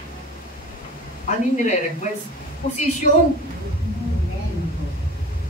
Ano yung nire-request? Posisyon.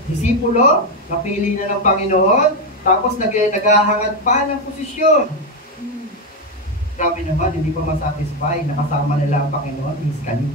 Disipulo, napili na ng Panginoon, tapos naghahangad pa ng posisyon. Grabe naman, hindi pa masatisfy, nakasama nila ang Panginoon, physically.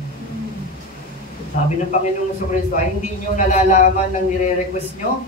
Sabi ng Panginoong Jesucristo, ay hindi nyo nalalaman ng nire-request nyo?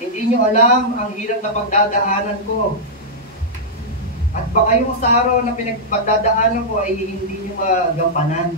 Hindi nyo alam ang hirap na pagdadaanan ko. At baka yung sa araw na pinagpagdadaanan ko ay hindi nyo magampanan.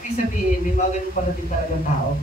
Ibig sabihin, may mga ganun pala din talagang tao.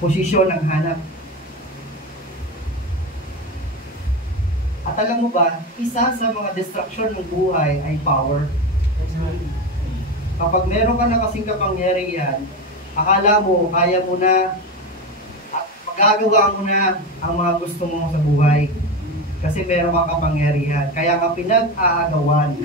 Posisyon ang hanap. At alam mo ba, isa sa mga distraction ng buhay ay power. Kapag meron ka na kasing kapangyarihan, akala mo, kaya mo na, at magagawa mo na ang mga gusto mo sa buhay. Kasi meron kang kapangyarihan. Kaya ka pinag-aagawan.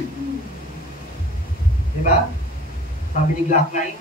Diba? Sabi ni Glock 9.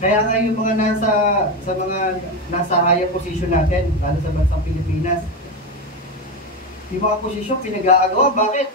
Kaya nga yung mga nasa higher position natin, lalo sa bansang Pilipinas, yung mga posisyon pinag-aagawa. Bakit?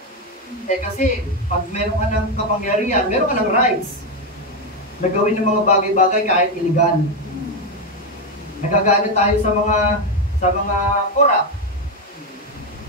Kasi pag meron ka ng kapangyarihan, meron ka ng rights na gawin ng mga bagay-bagay kahit illegal. Nagagalit tayo sa mga corrupt.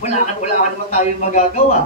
wala naman tayo magagawa.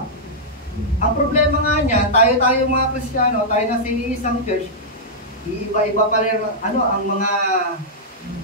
Ang problema nga niya, tayo mga Kristiyano, tayo na sa isang church, iiba-iba pa rin ang mga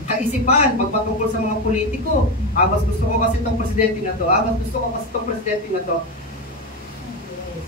kaisipan pagpatungkol sa mga politiko. Mas gusto ko kasi itong presidente na to. Mas gusto ko kasi itong presidente na to.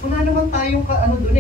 Wala naman tayong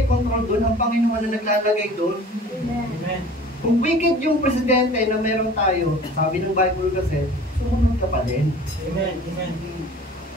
control doon. Ang Panginoon na naglalagay doon. Amen. Kung wicked yung presidente na meron tayo, sabi ng Bible kasi, sumunod ka pa din. Amen. Amen.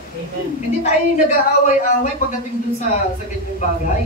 Amen. Hindi tayo nag-aaway-aaway pagdating dun sa ganyang bagay.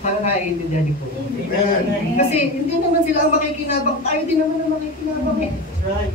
Sana naiintindihan niyo po. Amen. Kasi hindi naman sila ang makikinabang. Tayo din naman ang makikinabang eh. That's right.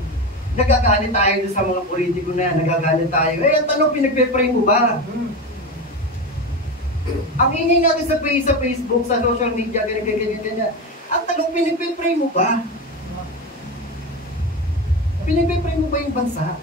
Nagagalit tayo dun sa mga politiko na yan. Nagagalit tayo. Ang tanong, pinagpe-pray mo ba? Ang ingay natin sa Facebook, sa social media, ganyan. Ang tanong, pinagpe-pray mo ba? Pinagpe-pray mo ba yung bansa?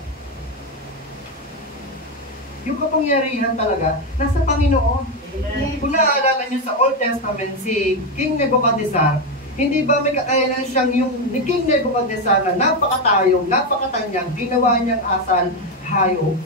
Yung kapangyarihan talaga, nasa Panginoon. Amen. Kung naaalala nyo sa Old Testament, si King Nebuchadnezzar, hindi ba may kakayanan siyang ni King Nebuchadnezzar na napakatayong, napakatanyag, ginawa niyang asal, hayop?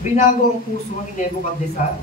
Binago ang puso ni Nebuchadnezzar.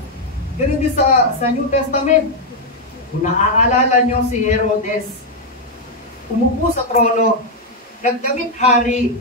Ganun din sa New Testament. Kung naaalala nyo si Herodes, umupo sa trono, nagdamit hari.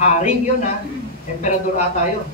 Hari yun emperador ata yun.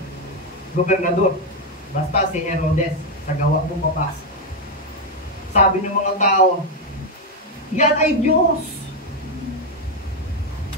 Gobernador. Basta si Herodes, sa gawa mo papas. Sabi ng mga tao, yan ay Diyos.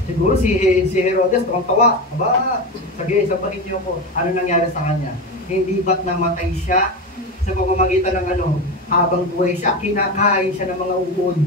Siguro si Herodes, tawa. Aba, sige, sabihin niyo po, ano nangyari sa kanya? Hindi ba't namatay siya sa pamamagitan ng habang buhay siya, kinakain siya ng mga ugod.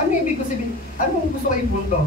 Ano ibig ko sabihin? Anong gusto ko ipunto?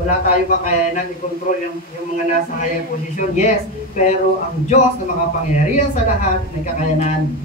Wala tayong kakayanan i-control yung mga nasa higher position. Yes, pero ang Diyos na makapangyarihan sa lahat, may kakayanan.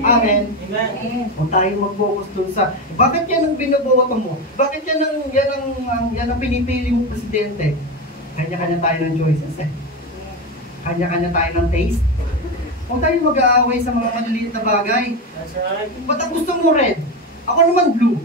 Amen. Amen. Kung tayo mag-focus dun sa, bakit yan ang binabawato mo? Bakit yan ang pinipili mong presidente? Kanya-kanya tayo ng choices eh. Kanya-kanya tayo ng taste. Kung tayo mag-aaway sa mga maliliit na bagay, That's right. ba't ang gusto mo red? Ako naman blue.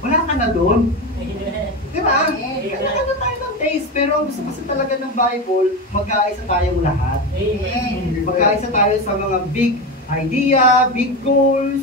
Wala ka na doon. Amen. Di ba? Kanya-kanya tayo ng taste. Pero ang gusto kasi talaga ng Bible, magkaisa tayong lahat. Amen. Magkaisa tayo sa mga big idea, big goals,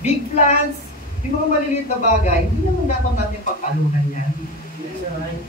big plans. Yung mga maliliit na bagay, hindi naman dapat natin pagkalunan yan. That's right.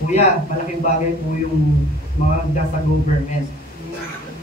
Kuya, malaking bagay po yung mga nasa government.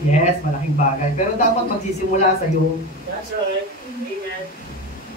Yes, malaking bagay. Pero dapat magsisimula sa iyo. That's right. Amen.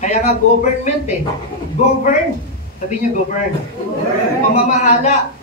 Kaya nga government Govern. Sabi niyo govern. Pamamahala.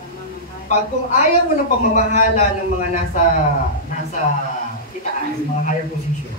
Pag kung ayaw mo ng pamamahala ng mga nasa itaas, mga higher position,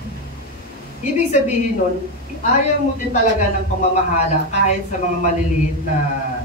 ibig sabihin nun, ayaw mo din talaga ng pamamahala kahit sa mga maliliit na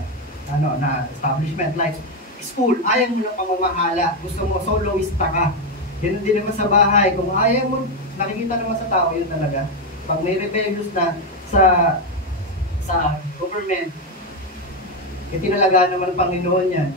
establishment like school. Ayaw mo ng pamamahala. Gusto mo soloista ka. Ganun din naman sa bahay. Kung ayaw mo, nakikita naman sa tao, yun talaga. Pag may rebellious na sa government, tinalagaan naman ng Panginoon yan.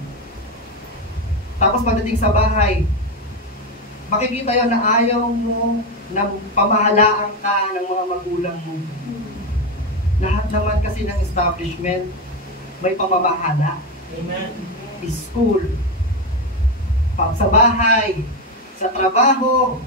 Tapos pagdating sa bahay, makikita yan na ayaw mo na pamahalaan ka ng mga magulang mo. Lahat naman kasi ng establishment, may pamamahala. Amen. School, pag sa bahay, sa trabaho,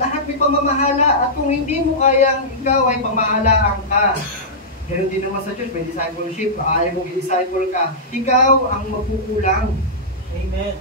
lahat may pamamahala. At kung hindi mo kayang ikaw ay pamahalaan ka, ganoon din naman sa church, may discipleship, ayaw mo i-disciple ka, ikaw ang magkukulang. Amen.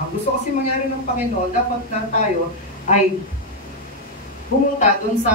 Ang gusto kasi mangyari ng Panginoon, dapat na tayo ay pumunta dun sa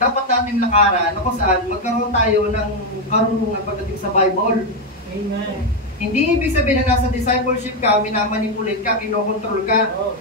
dapat nating lakaran na kung saan magkaroon tayo ng karunungan pagdating sa Bible. Amen. Hindi ibig sabihin na nasa discipleship ka, minamanipulate ka, kinokontrol ka. Oh.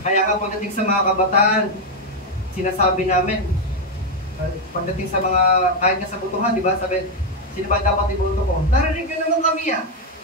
Kaya nga pagdating sa mga kabataan, sinasabi namin, pagdating sa mga, kahit nga sa butuhan, di ba, sabi, sino ba dapat iboto ko? Narinig nyo naman kami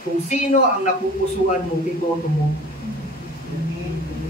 kung sino ang napupusuan mo, iboto mo.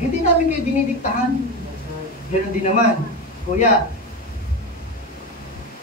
Hindi namin kayo dinidiktahan. Ganon din naman. Kuya,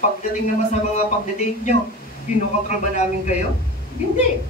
pagdating naman sa mga pagdadate nyo, kinokontrol ba namin kayo? Hindi.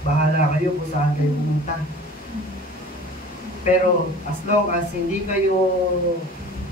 Bahala kayo kung saan kayo pumunta. Pero as long as hindi kayo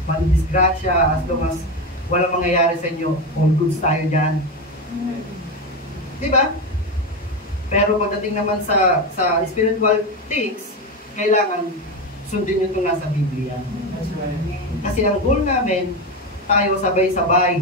mandisgrasya, as long as walang mangyayari sa inyo, all goods tayo dyan. Di ba? Pero pagdating naman sa spiritual things, kailangan sundin yung nasa Biblia. Kasi ang goal namin, tayo sabay-sabay.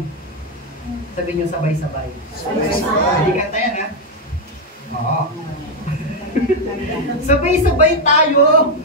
Sabihin nyo sabay-sabay. Hindi kanta yan, ha? Oo. Sabay-sabay tayo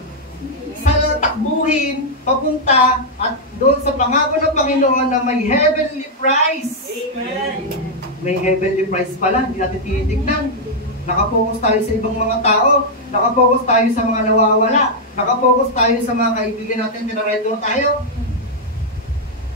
sa takbuhin, papunta, at doon sa pangako ng Panginoon na may heavenly prize. Amen. May heavenly prize pala, hindi natin tinitignan. Nakapokus tayo sa ibang mga tao, nakapokus tayo sa mga nawawala, nakapokus tayo sa mga kaibigan natin, tinaredor tayo.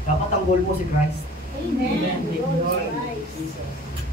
Dapat ang goal mo si Christ. Amen.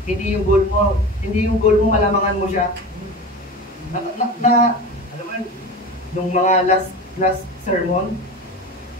Hindi yung goal mo malamangan mo siya. Alam mo yun, nung mga last sermon,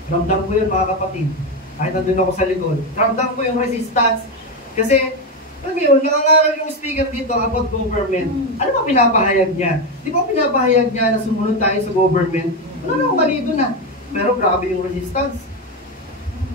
ramdam ko yun mga kapatid. Kahit nandun ako sa likod, ramdam ko yung resistance. Kasi, alam mo yun, nangangaral yung speaker dito about government. Ano ba pinapahayag niya? Di ba pinapahayag niya na sumunod tayo sa government? Wala namang mali doon na. Pero grabe yung resistance.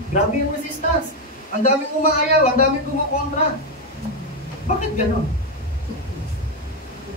Grabe yung resistance. Ang daming umaayaw, ang daming kumakontra. Bakit gano'n?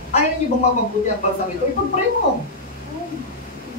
Ayaw niyo bang mapabuti ang bansang ito? Ipag-pray mo.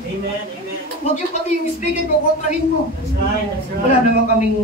Amen. Amen. Huwag yung pati yung speaker ko, kontrahin mo. That's right. That's right. Wala naman kaming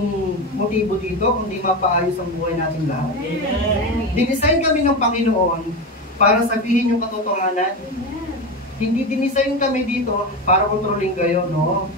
motibo dito, kundi mapaayos ang buhay natin lahat. Amen. Dinesign kami ng Panginoon para sabihin yung katotohanan. Hindi dinisign kami dito para kontrolin kayo, no?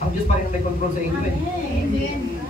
Ang Diyos pa rin may control sa inyo, eh.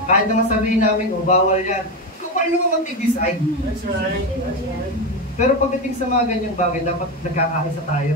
Kahit naman sabihin namin, bawal yan. Ikaw pa rin naman mag-decide. That's right. That's right. Pero pagdating sa mga ganyang bagay, dapat nagkakaisa tayo.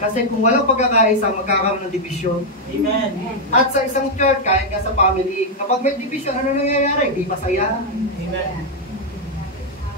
Kasi kung walang pagkakaisa, magkakaroon ng division. Amen. At sa isang church, kahit nga sa family, kapag may division, ano nangyayari? Di masaya. Amen.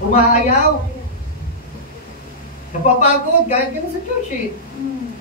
Umaayaw. Napapagod, kahit ganun sa church eh.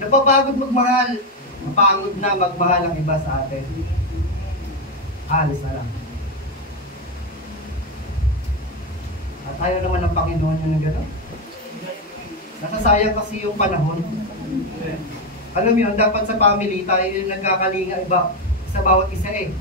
Napapagod magmahal. Napagod na magmahal ang iba sa atin. Alis na lang. At ayaw naman ng Panginoon yun ng gano'n. Nasasayang kasi yung panahon. Alam mo yun, dapat sa family tayo yung nagkakalinga iba sa bawat isa eh.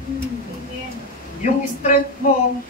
Yung strength mo,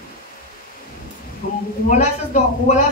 kung wala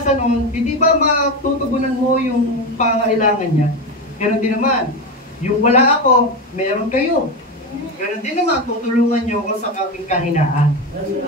siya noon, hindi ba matutugunan mo yung pangailangan niya? Ganon din naman. Yung wala ako, meron kayo. Ganon din naman, tutulungan niyo ako sa aking kahinaan.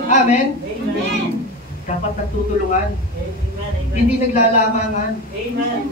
Amen? Amen. Dapat nagtutulungan. Amen. Hindi naglalamangan. Amen.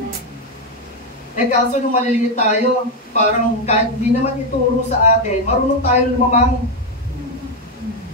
Eh kaso nung maliliit tayo, parang kahit hindi naman ituro sa atin, marunong tayo lumamang.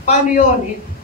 Paano yun?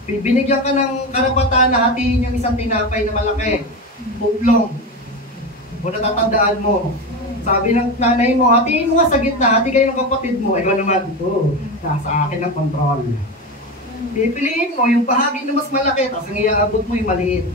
Binigyan ka ng karapatan na hatiin yung isang tinapay na malaki. Puplong. O natatandaan mo. Sabi ng nanay mo, hatiin mo nga sa gitna, hati kayo ng kapatid mo. Ikaw naman, nasa akin ang control. Pipiliin mo yung bahagi na mas malaki, tapos ang iaabot mo yung maliit.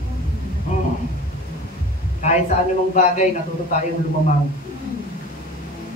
Kahit sa anumang bagay, natuto tayong lumamang.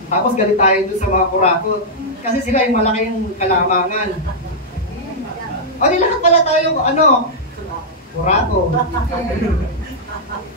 Tapos galit tayo dun sa mga kurakot. Kasi sila yung malaki yung kalamangan. O di lahat pala tayo, kurako.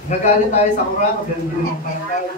Nagalit tayo sa kurako, ganun din yung parang.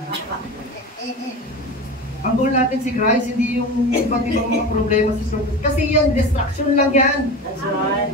Ang goal natin si Christ, hindi yung iba't ibang mga problema sa surface. Kasi yan, distraction lang yan. That's right.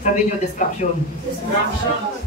Sabi nyo, distraction. Distraction.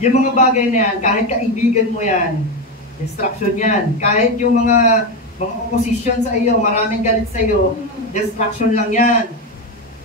Yung mga bagay na yan, kahit kaibigan mo yan, distraction yan. Kahit yung mga opposition sa iyo, maraming galit sa iyo, distraction lang yan.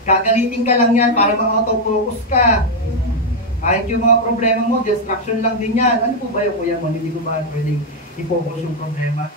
Gagalitin ka lang yan para ma-autofocus ka. Kahit yung mga problema mo, distraction lang din yan. Ano po ba yung kuya mo? Hindi ko ba pwedeng i-focus yung problema?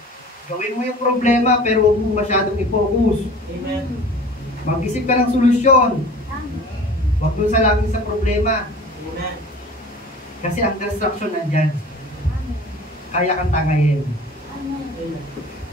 Gawin mo yung problema pero huwag mo masyadong i-focus. Amen. Mag-isip ka ng solusyon. Huwag mo sa laging sa problema. Amen. Kasi ang distraction nandyan. Kaya kang tangayin.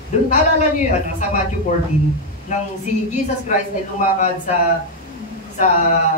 Doon, naalala niyo yun, sa Matthew 14, nang si Jesus Christ ay lumakad sa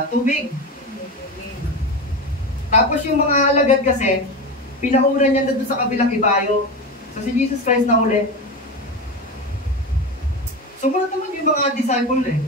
tubig. Tapos yung mga alagad kasi, pinauna niya doon sa kabilang ibayo. So si Jesus Christ na uli. Sumunod naman yung mga disciple eh.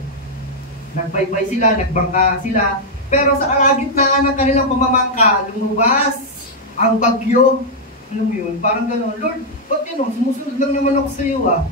Nagbaybay sila, nagbangka sila. Pero sa kalagitnaan ng kanilang pamamangka, lumabas ang bagyo. Alam mo yun, parang gano'n, Lord, ba't yun, sumusunod lang naman ako sa iyo ah.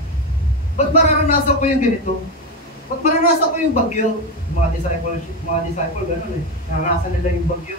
Ba't mararanasan ko yung ganito? Ba't mararanasan ko yung bagyo? Mga disciple gano'n eh, naranasan nila yung bagyo.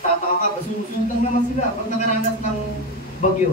tataka ka, susunod lang naman sila pag nakaranas ng bagyo.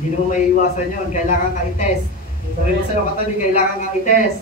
Hindi naman may iwasan yun, kailangan ka i-test. Sabi mo sa'yo katabi, kailangan ka i-test.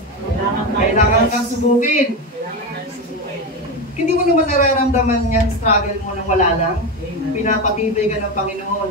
Kailangan kang subukin. Hindi mo naman nararamdaman yan, struggle mo nang wala lang. Pinapatibay ka ng Panginoon.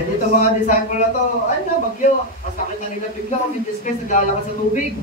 Eh dito mga disciple na to, ay na, bagyo. Masakit na nila bigla, kung in distress, nagala ka sa tubig.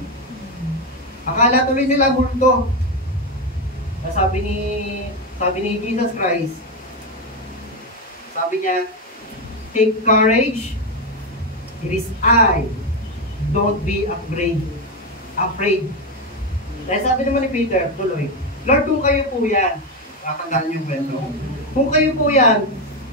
Akala tuloy nila multo. Sabi ni Jesus Christ, sabi niya, take courage, it is I, don't be afraid. Dahil sabi naman ni Peter, tuloy, Lord, kung kayo po yan, kakandaan niyo yung kwento, kung kayo po yan,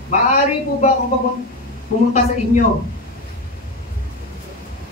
maaari po ba akong pumunta sa inyo?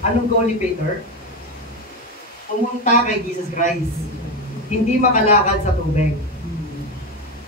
Anong goal ni Peter? Pumunta kay Jesus Christ. Hindi makalakad sa tubig.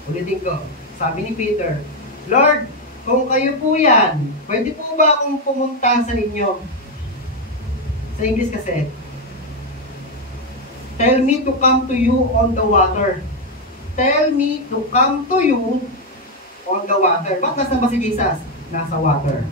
Ulitin ko, sabi ni Peter, Lord, kung kayo po yan, pwede po ba akong pumunta sa inyo? Sa English kasi, tell me to come to you on the water. Tell me to come to you on the water. Ba't nasa ba si Jesus? Nasa water.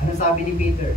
Ano sabi ni Peter?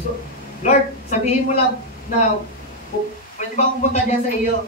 So, Lord, sabihin mo lang na pwede ba pumunta dyan sa iyo?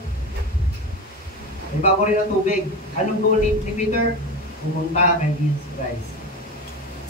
Iba ko rin ang tubig. Anong goal ni Peter? Pumunta kay Jesus Christ.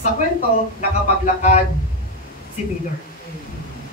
Sa kwento, nakapaglakad si Peter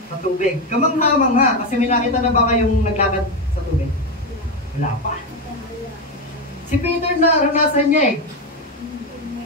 sa tubig. Kamangha-mangha, kasi may nakita na ba kayong naglakad sa tubig? Wala pa. Si Peter naranasan niya eh.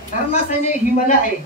Naranasan niya yung himala eh.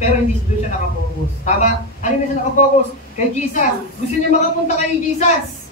Pero hindi doon siya nakapokus. Tama? Ano na siya nakapokus? Kay Jesus. Gusto niya makapunta kay Jesus.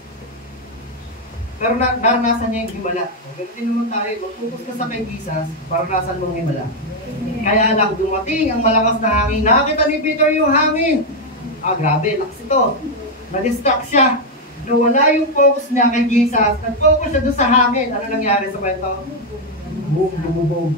Pero naranasan niya yung himala. Ganun din naman tayo. Mag-focus ka sa kay Jesus, naranasan mong himala. Kaya lang dumating ang malakas na hangin. Nakakita ni Peter yung hangin. Grabe, lakas ito. Na-distract siya. Nawala yung focus niya kay Jesus. Nag-focus siya doon sa hangin. Ano nangyari sa kwento? Boom, lumubog.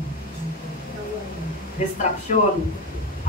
Distraction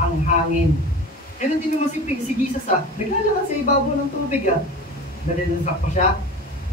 ang hangin. Ganun din naman si Jesus naglalakad sa ibabaw ng tubig Nadidistract pa siya?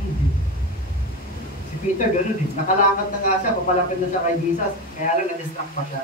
Hindi. Si Peter ganun nakalakad na nga siya, papalapit na siya kay Jesus, kaya lang na-distract pa siya.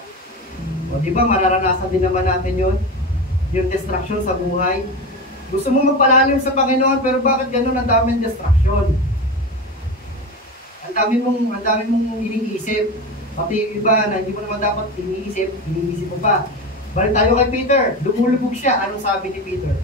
O diba mararanasan din naman natin yun? Yung distraction sa buhay. Gusto mo magpalalim sa Panginoon, pero bakit ganun ang daming distraction? Ang dami mong iniisip. Pati yung iba na hindi mo naman dapat iniisip mo pa. Balik tayo kay Peter. Lumulubog siya. Anong sabi ni Peter?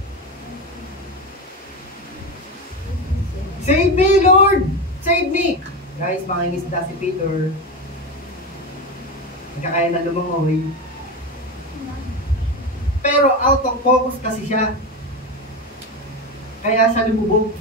Save me, Lord! Save me! Guys, mangingisda si Peter. Nagkakaya na lumangoy. Pero out of focus kasi siya. Kaya siya lumubog.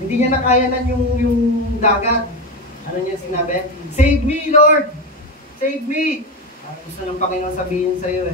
Hindi niya nakayanan yung dagat. Ano niya sinabi? Save me, Lord! Save me! Gusto ng Panginoon sabihin sa'yo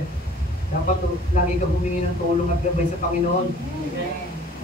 Dapat lagi ka humingi ng tulong at gabay sa Panginoon.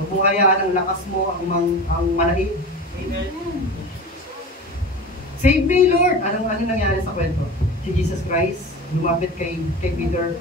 Huwag mong hayaan ang lakas mo, ang manaig. Save me, Lord! Ano nangyari sa kwento? Si Jesus Christ, lumapit kay Peter,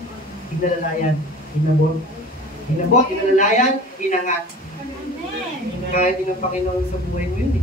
inalalayan, inabot, inalalayan, inangat. Kaya din ng Panginoon sa buhay mo yun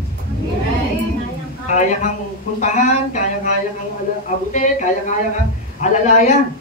Kaya kang puntahan, kaya kang abutin, kaya kang alalayan.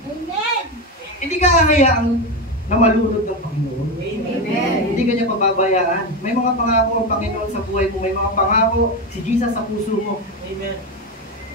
Hindi ka hayaang na malunod ng Panginoon. Amen. Hindi ka niya pababayaan. May mga pangako ang Panginoon sa buhay mo. May mga pangako si Jesus sa puso mo. Amen.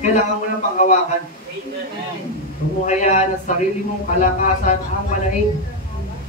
Kailangan mo lang panghawakan. Amen. Huwag mo hayaan ang sarili mong kalakasan ang manaig.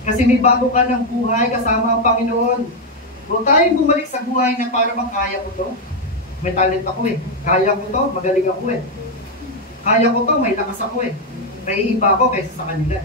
Kasi may bago ka ng buhay kasama ang Panginoon. Huwag tayong bumalik sa buhay na para bang kaya ko to. May talent ako Kaya ko to, magaling ako Kaya ko to, may lakas ako May iba ako kaysa sa kanila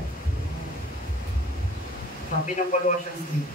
Sabi ng Colossians 3.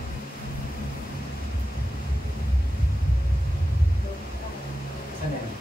Sana yan?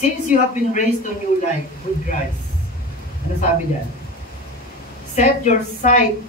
Since you have been raised to new life with Christ, ano sabi diyan? Set your sight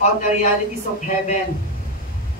on the realities of heaven,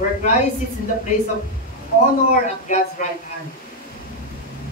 where Christ sits in the place of honor at God's right hand.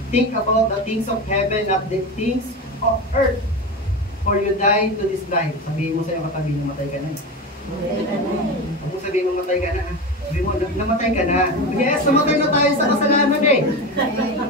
Think about the things of heaven, not the things of earth, for you die to this life. Sabihin mo sa'yo katabi na matay ka na Amen. Huwag mo sabihin mo matay ka na Sabi mo, namatay ka na. Yes, namatay na tayo sa kasalanan eh.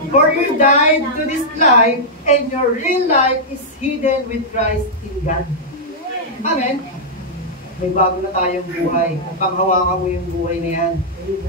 For you died to this life, and your real life is hidden with Christ in God. Amen? May bago na tayong buhay. Panghawakan mo yung buhay na yan.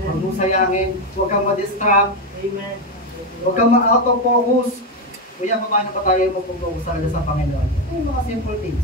Huwag mong sayangin. Huwag kang ma-distract. Amen. Huwag kang ma-out of focus. Kuya, paano pa tayo mag-focus sa Panginoon? Yung mga simple things.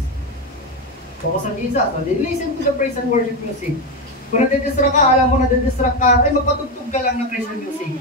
Focus on Jesus. Listen to the praise and worship music. Kung nadidistract ka, alam mo nadidistract ka, ay magpatugtog ka lang ng Christian music.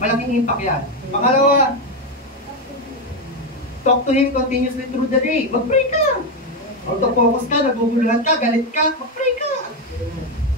Malaking impact yan. Pangalawa, talk to Him continuously through the day. Mag-pray ka. Auto-focus ka, naguguluhan ka, galit ka, mag-pray ka.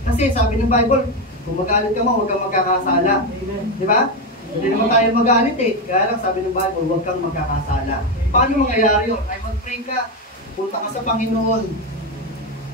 Kasi sabi ng Bible, kung magalit ka mo, huwag kang magkakasala. Di ba? Hindi naman tayo magalit eh. Kaya lang sabi ng Bible, huwag kang magkakasala. Paano mangyayari yun? Ay mag-pray ka. Punta ka sa Panginoon.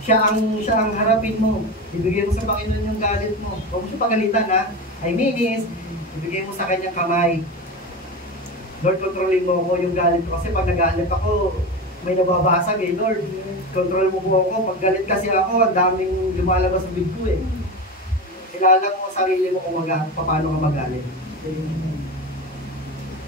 Siya ang harapin mo. Ibigay mo sa Panginoon yung galit mo. Huwag mo siya pagalitan ha. I mean is, ibigay mo sa kanyang kamay. Lord, kontrolin mo ako yung galit ko. Kasi pag nagalit ako, may nababasag eh. Lord, control mo po ako. Pag galit kasi ako, ang daming lumalabas sa bid ko eh. Kilala mo ang sarili mo kung paano ka magalit.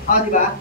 Diba?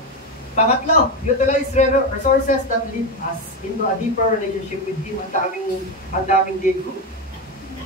Pangatlo, utilize resources that lead us into a deeper relationship with Him. Ang daming day group,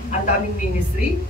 ang daming ministry.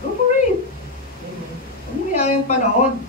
Go for it. Umiyayang panahon.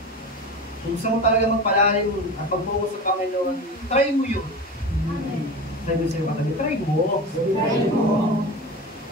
Kung gusto mo talaga magpalalim at pag-focus sa Panginoon, try mo yun. Try mo sa'yo katabi. Try mo.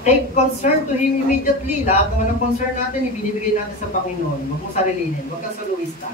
Take concern to Him immediately. Lahat naman ng concern natin, ibinibigay natin sa Panginoon. Huwag mo sarilinin. Huwag kang soloista.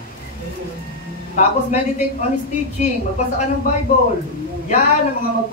Tapos meditate on His teaching. Magbasa ka ng Bible. Yan ang mga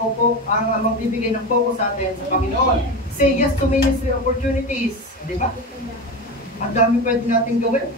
ang magbibigay ng focus sa atin sa Panginoon. Say yes to ministry opportunities. Di ba? Ang dami pwede natin gawin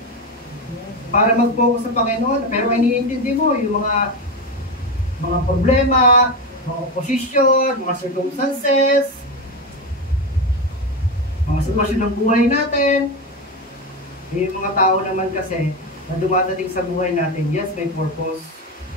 para mag-focus sa Panginoon. Pero iniintindi mo yung mga problema, mga opposition, mga circumstances, mga sitwasyon ng buhay natin. Yung mga tao naman kasi na dumadating sa buhay natin, yes, may purpose.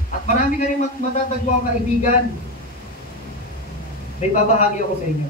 At marami ka rin matatagpuan kaibigan. May babahagi ako sa inyo.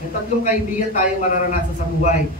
May 3 kaibigan tayong mararanasan sa buhay.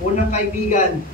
Unang kaibigan,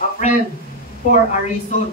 a friend for a reason.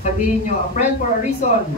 Sabihin nyo, a friend for a reason.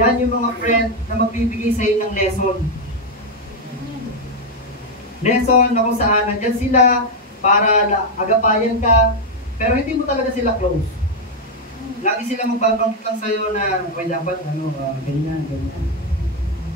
Yan yung mga friend na magbibigay sa iyo ng lesson. Lesson na kung saan nandyan sila para agapayan ka, pero hindi mo talaga sila close. Lagi sila magbabanggit lang sa iyo na, okay, dapat, ganyan.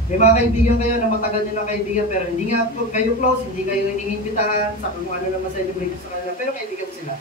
May mga kaibigan kayo na matagal nyo ng kaibigan, pero hindi nga kayo close, hindi kayo iniimbitahan sa kung ano naman celebration sa kanila, pero kaibigan sila.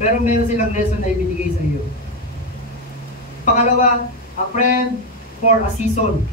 Pero meron silang lesson na ibinigay sa iyo. Pangalawa, a friend for a season.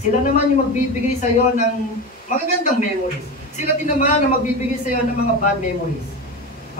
Sila naman yung magbibigay sa iyo ng magagandang memories. Sila din naman na magbibigay sa iyo ng mga bad memories.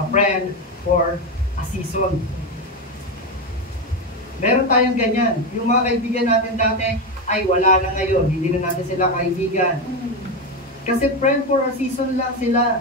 A friend for a season. Meron tayong ganyan. Yung mga kaibigan natin dati, ay wala na ngayon. Hindi na natin sila kaibigan. Kasi friend for a season lang sila.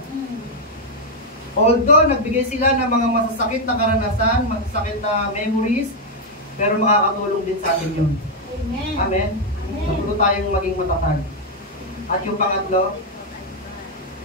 Although nagbigay sila ng mga masasakit na karanasan, masasakit na memories, pero makakatulong din sa atin yun. Amen? Natuto tayong maging matatag. At yung pangatlo,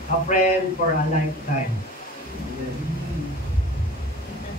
a friend for a lifetime.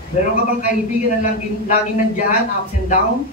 Meron ka bang kaibigan na laging nandyan, ups and down?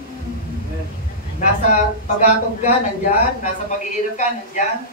Nasa pag-atog ka, nandyan. Nasa paghihirap ka, nandyan.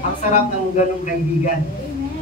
Ang sarap ng ganong kaibigan.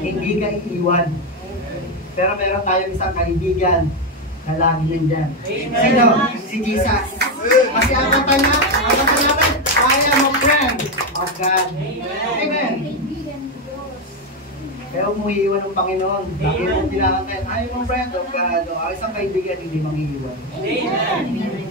Hindi ka iiwan. Pero meron tayong isang kaibigan na lagi nandyan. Sino? Si Jesus. Kasi ang kata natin, I am a friend of God. Amen. Kaya huwag mong iiwan ng Panginoon. Bakit mong tinakatayin, I am a friend of God. Ang isang kaibigan hindi mangiiwan.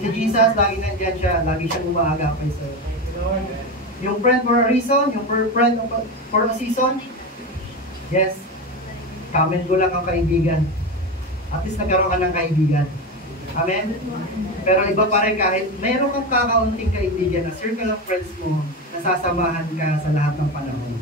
Si Jesus, lagi nandyan siya. Lagi siyang umaagapay sa yung friend for a reason, yung friend for a season. Yes. Comment ko lang ang kaibigan. At least nagkaroon ka ng kaibigan. Amen? Pero iba pa rin kahit mayroon kang kakaunting kaibigan na circle of friends mo, nasasamahan ka sa lahat ng panahon.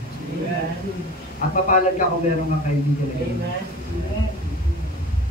At papalad ka kung meron kang kaibigan na yun.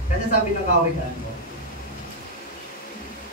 Kasi sabi ng kawikaan mo,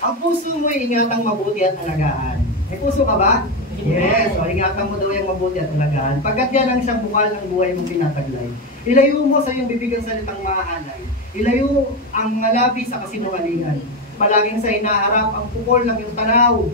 ang puso mo ay ingatang mabuti at alagaan. May puso ka ba? Yes, o ingatan mo daw yung mabuti at alagaan. Pagkat yan ang isang bukal ng buhay mong tinataglay. Ilayo mo sa iyong bibig ang salitang maahalay. Ilayo ang mga labi sa kasinungalingan. Palaging sa hinaharap ang pukol ng iyong tanaw.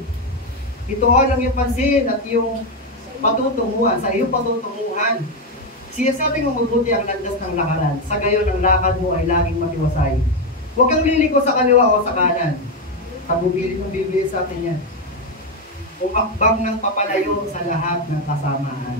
Ituon ang iyong pansin at iyong patutunguhan, sa iyong patutunguhan. Siya sa ating mabuti ang landas ng lakaran. Sa gayon ang lakad mo ay laging matiwasay. Huwag kang liliko sa kaliwa o sa kanan. Tagubilin ng Biblia sa atin yan. Umakbang ng papalayo sa lahat ng kasamaan.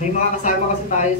May mga kasama kasi tayo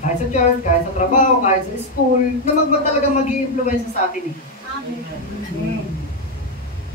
kahit sa church, kahit sa trabaho, kahit sa school, na talaga mag-i-influence sa atin eh.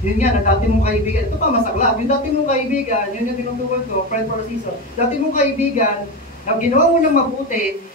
Yun nga, dati mong kaibigan, ito pa masaklap, yung dati mong kaibigan, yun yung tinutukoy ko, friend for a season, dati mong kaibigan, na ginawa mo ng mabuti,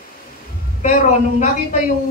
pero nung nakita yung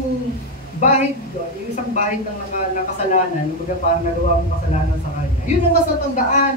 bahid doon, yung isang bahid ng kasalanan, yung parang nagawa mong kasalanan sa kanya, yun ang mas natandaan.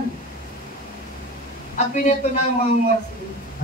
At pineto na ang mga,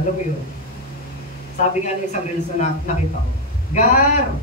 alam mo yun, sabi nga ng isang reels na nakita ko, Gar,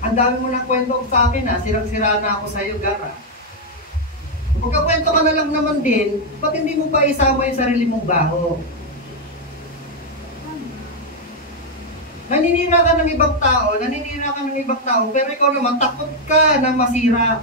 ang dami mo na kwento sa akin ha, sirang-sira na ako sa iyo, Gar ha. Magkakwento ka na lang naman din, ba't hindi mo pa isama yung sarili mong baho? Naninira ka ng ibang tao, pero ikaw naman takot ka na masira.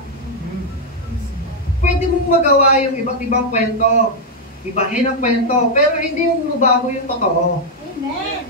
Pwede mong magawa yung iba't ibang kwento, ibahin ang kwento, pero hindi yung bago yung totoo. Amen.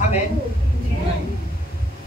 Amen.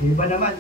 Iba naman,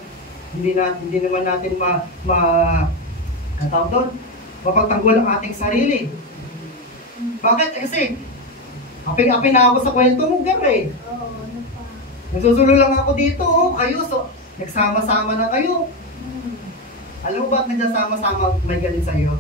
hindi naman natin ang tawag doon, mapagtanggol ang ating sarili. Bakit? Kasi api-api na ako sa kwento mo, Gar eh. Nagsusulo lang ako dito, kayo, so, nagsama-sama na kayo. Alam mo ba't nagsasama-sama may galit sa'yo?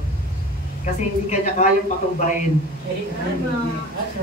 Kasi hindi kanya kayang patumbahin.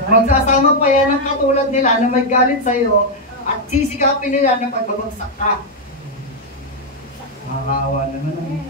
Magsasama pa yan ang katulad nila na may galit sa'yo at sisikapin nila na pagbabagsak ka. Nakakaawa naman.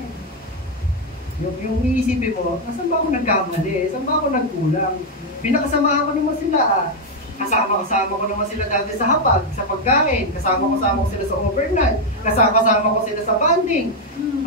Yung iisipin mo, saan ba ako nagkamali? Saan ba ako nagkulang? Pinakasamahan ko naman sila Kasama ko naman sila dati sa hapag, sa pagkain. Kasama ko sila sa overnight. Kasama ko sila sa banding.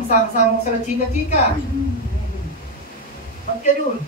Kasama ko sila chika-chika. At ganun.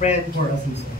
Friend for a season.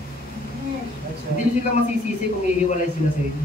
Hindi sila masisisi kung ihiwalay sila sa inyo.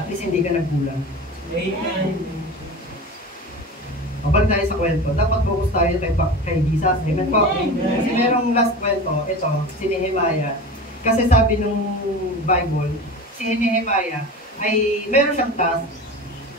At least hindi ka nagkulang. Amen. Mabalik tayo sa kwento. Dapat focus tayo kay Jesus. Amen po. Kasi merong last kwento. Ito, si Nehemiah. Kasi sabi nung Bible, si Nehemiah ay meron siyang task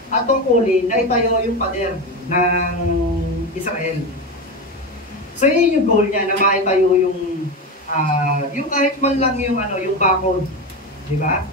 at tungkulin na itayo yung pader ng Israel. So yun yung goal niya, na maitayo yung kahit man lang yung bakod, di ba?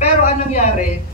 Pero anong nangyari?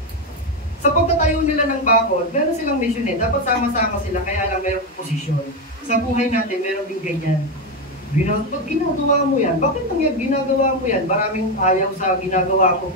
Sa pagtatayo nila ng bakod, meron silang mission eh. Dapat sama-sama sila, kaya lang meron posisyon. Sa buhay natin, meron din ganyan. Ba't ginagawa mo yan? Bakit ginagawa mo yan? Maraming ayaw sa ginagawa ko.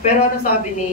Pero ano sabi ni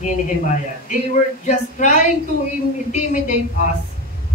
Nehemiah? They were just trying to intimidate us,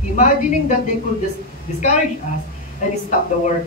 imagining that they could just discourage us and stop the work.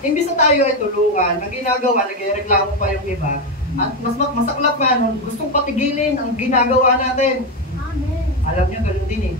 Imbis na tayo ay tulungan, ang ginagawa, nagreklamo pa yung iba, at mas masaklap nga nun, gustong patigilin ang ginagawa natin. Amen. Alam niyo, ganun din eh.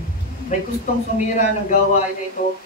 May gustong sumira ng gawain na ito.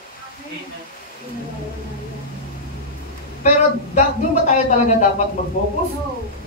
Pero doon ba tayo talaga dapat mag-focus?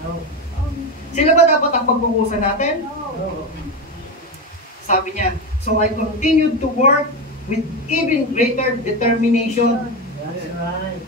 No. Sila ba dapat ang pagpupusan natin? No. Sabi niya, so I continued to work with even greater determination. That's right.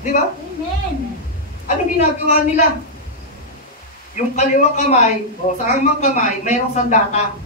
Di ba? Amen. Ano ginagawa nila? Yung kaliwang kamay, o sa amang kamay, mayroong sandata.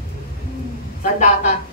Sandata.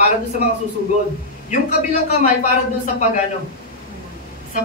Para doon sa mga susugod. Yung kabilang kamay para doon sa sa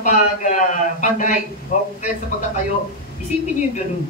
panday o kaya sa pagtatayo. Isipin niyo yung ganun.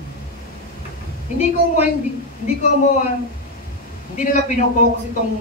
Hindi nila pinopokus itong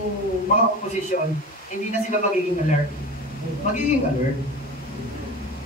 mga oposisyon. Hindi na sila magiging alert.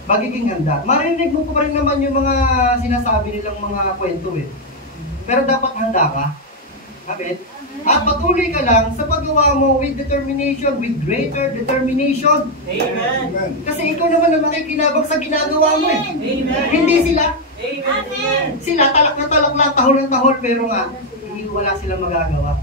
Magiging handa. Marinig mo pa rin naman yung mga sinasabi nilang mga kwento eh. Pero dapat handa ka. Amen? At patuloy ka lang sa paggawa mo with determination, with greater determination. Amen. Kasi ikaw naman na makikinabang sa ginagawa mo eh. Amen. Hindi sila. Amen. Sila talak na talak lang, tahol ng tahol, pero nga, wala silang magagawa.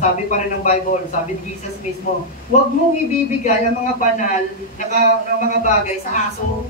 Sabi pa rin ng Bible, sabi ni Jesus mismo, huwag mong ibibigay ang mga banal na mga bagay sa aso.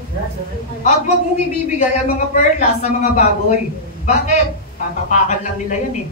At huwag mong ibibigay ang mga perlas sa mga baboy. Bakit? Tatapakan lang nila yan eh.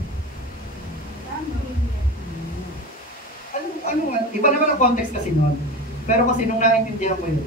Iba naman ang context kasi nun. Pero kasi nung naiintindihan ko yun,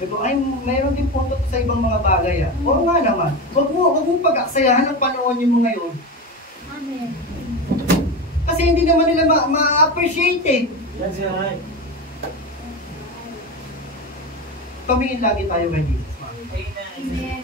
diba, ay, mayroon din punto sa ibang mga bagay ah. Oo nga naman. Huwag mo pag-aksayahan ang panoonin mo ngayon. Amen. Kasi hindi naman nila ma-appreciate eh. That's right. Tumingin lagi tayo kay Jesus. Amen.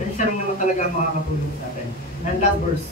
Kasi siya naman talaga ang makakatulong sa atin. And last verse.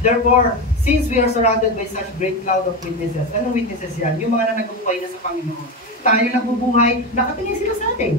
Therefore, since we are surrounded by such great cloud of witnesses, anong witnesses yan? Yung mga nagbubuhay na sa Panginoon. Tayo nagbubuhay, nakatingin sila sa atin.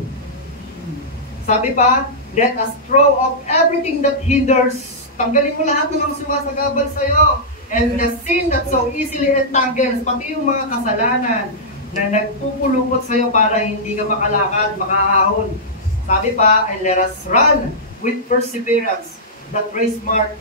Sabi pa, let us throw off everything that hinders. Tanggalin mo lahat ng mga sumasagabal sa'yo. And the sin that so easily entangles, pati yung mga kasalanan na nagpupulupot sa'yo para hindi ka makalakad, makaahon. Sabi pa, and let us run with perseverance that race marked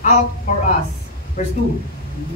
out for us. Verse 2,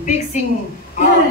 fixing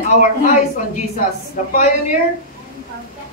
our eyes on Jesus, the pioneer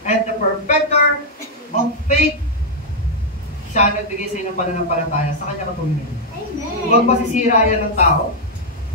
and the perfecter of faith. Siya nagbigay sa inyo ng pananampalataya, sa kanya katulungin. Huwag masisira yan ng tao,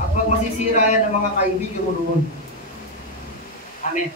at huwag masisira yan ng mga kaibigan mo roon. Amen.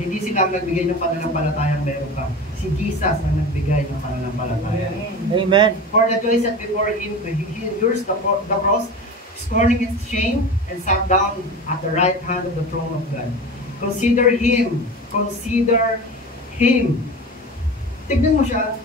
Hindi sila ang nagbigay ng pananampalatayang meron ka. Si Jesus ang nagbigay ng pananampalataya. Amen. For the joy set before him, he endures the cross, scorning its shame, and sat down at the right hand of the throne of God. Consider him. Consider him. Tignan mo siya.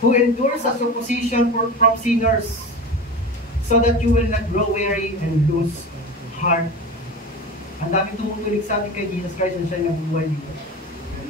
Who endures as opposition from sinners, so that you will not grow weary and lose heart. Ang daming tumutulig sa atin kay Jesus Christ na siya nabubuhay dito.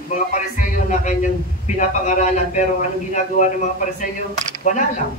Mga Pariseyo na kanyang pinapangaralan, pero anong ginagawa ng mga Pariseyo? Wala lang.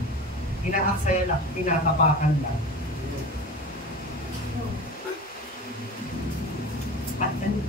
Inaaksaya lang, tinatapakan lang.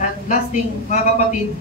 At last thing, mga kapatid,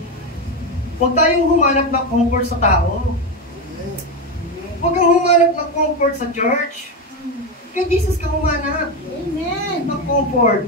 huwag tayong humanap ng comfort sa tao. Huwag kang humanap ng comfort sa church. Kay Jesus ka humanap. Amen. Ng comfort.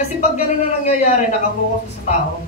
Kasi pag gano'n na nangyayari, nakapokus sa tao,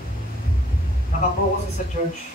nakapokus sa church,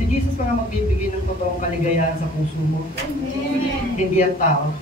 si Jesus pa nga magbibigay ng totoong kaligayahan sa puso mo. Amen. Hindi ang tao.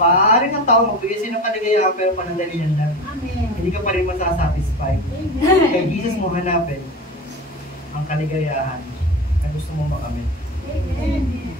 Paaaring ang tao magbigay siya ng kaligayahan pero panandalian lang. Amen. Hindi ka pa rin masasatisfy. Kay Jesus mo hanapin ang kaligayahan na gusto mo makamit. Amen.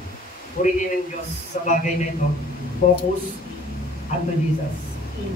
Purihin ng Diyos sa bagay na ito. Focus unto Jesus.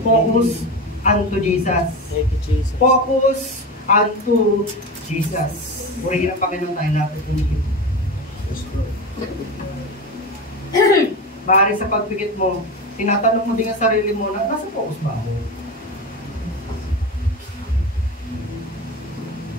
Focus unto Jesus. Thank you, Jesus. Focus unto Jesus. Purihin ang Panginoon tayo lapit ng Diyos. Maaari sa pagpikit mo, tinatanong mo din ang sarili mo na nasa focus ba ako?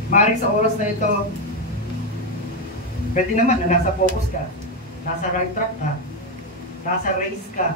Maaari sa oras na ito, pwede naman na nasa focus ka, nasa right track ka, nasa race ka,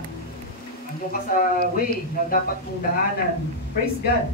andun ka sa way na dapat mong daanan. Praise God.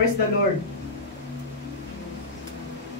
Praise the Lord.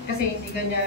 Kasi hindi ka niya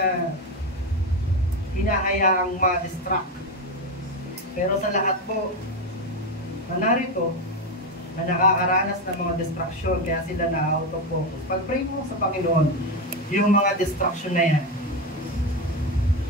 hinahayaang ma-distract. Pero sa lahat po na narito, na nakakaranas ng mga distraction, kaya sila na out of focus. Pag-pray mo sa Panginoon, yung mga distraction na yan,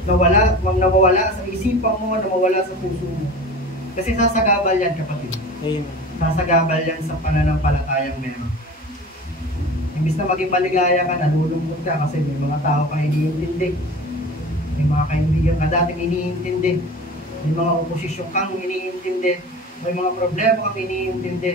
nawawala sa isipan mo, nawawala sa puso mo. Kasi sasagabal yan, kapatid. Amen. Sasagabal yan sa pananampalatayang meron. Imbis na maging maligaya ka, nalulungkot ka kasi may mga tao kang iniintindi. May mga kaibigan ka dating iniintindi. May mga oposisyon kang iniintindi. May mga problema kang iniintindi.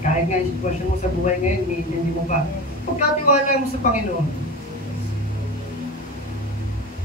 Kahit nga yung sitwasyon mo sa buhay ngayon, iniintindi mo pa. Pagkatiwala mo sa Panginoon.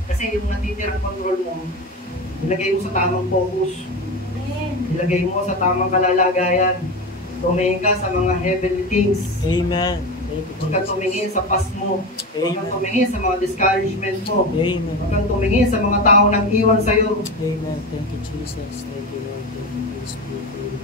Kasi yung natitirang control mo, ilagay mo sa tamang focus. Ilagay mo sa tamang kalalagayan. Tumingin ka sa mga heavenly things. Amen. Huwag kang tumingin sa past mo. Huwag kang tumingin sa mga discouragement mo. Amen. Huwag kang tumingin sa mga tao nang iwan sa'yo. Amen. Thank you, Jesus. Thank you, Lord. Thank you, Holy Spirit.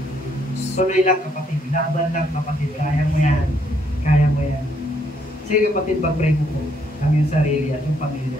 Tuloy lang, kapatid. Laban lang, kapatid. Kaya mo yan. Kaya mo yan. Sige, kapatid, pag-pray mo po. ang iyong sarili at yung pamilya.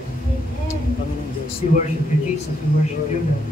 Panginoon Diyos, We worship you, Jesus. We worship you, Lord.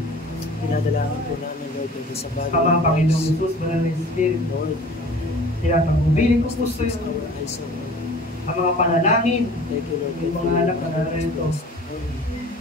pinadalangin po namin, Lord, yung sa bagay Ama, Panginoong Jesus, Banal na Espiritu, Lord, tinatanggubilin ko puso close yun. our eyes, O Lord. Ang mga panalangin, Thank you, Lord. yung mga anak na narito,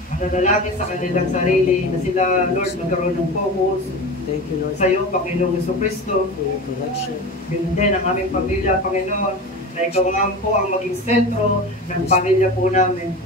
ang nanalangin sa kanilang sarili, na sila, Lord, magkaroon ng focus Thank you, Lord, sa iyo, Panginoong Jesucristo. for your correction. Yun din ang aming pamilya, Panginoon, na ikaw nga po ang maging sentro ng pamilya po namin.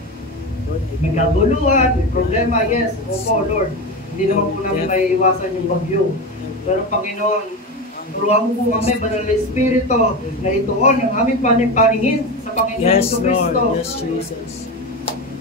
Lord, I May pray, kabuluhan, may problema, yes, opo, Lord. Hindi naman po namin may iwasan yung bagyo. Pero Panginoon, turuan mo po kami, Banal na Espiritu, na ituon ang aming paningin sa Panginoon yes, Jesucristo. Lord, yes, Jesus.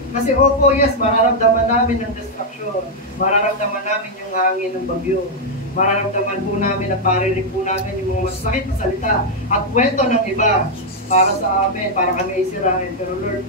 Kasi opo, yes, mararamdaman namin ang destruction. Mararamdaman namin yung hangin ng bagyo. Mararamdaman po namin at parinig po namin yung mga masakit na salita at kwento ng iba para sa amin, para kami isirahin. Pero Lord,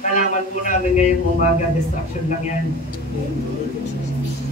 nalaman po namin ngayong umaga, destruction lang yan. Thank you, Jesus.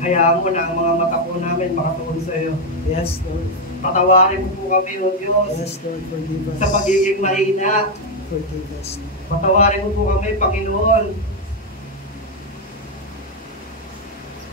Hayaan mo na ang mga mata po namin makatuon sa iyo. Yes, Lord. Patawarin mo po kami, O Diyos, Yes, Lord, forgive us. sa pagiging mahina. Forgive us. Patawarin mo po kami, Panginoon,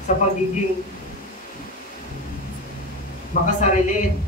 sa pagiging makasarili.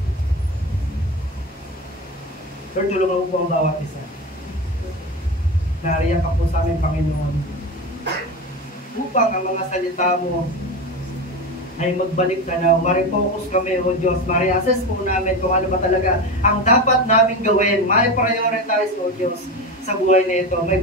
Lord, tulungan mo po ang bawat isa. Nariyan ka po sa amin, Panginoon, upang ang mga salita mo ay magbalik tanaw. Marifocus kami, O Diyos. Mari-assess po namin kung ano ba talaga ang dapat namin gawin. Mari-prioritize, O Diyos, sa buhay na ito. May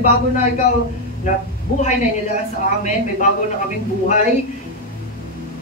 bago na ikaw na buhay na inilaan sa amin. May bago na kaming buhay.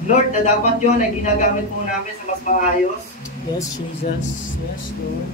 Lord, na dapat yun ay ginagamit po namin sa mas maayos. Yes, Jesus. Yes, Lord.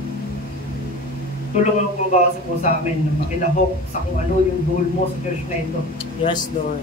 Tulungan mo po ba po sa amin na makilahok sa kung ano yung goal mo sa church na ito. Yes, Lord.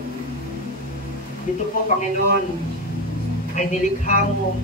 Ito po, Panginoon, ay nilikha mo.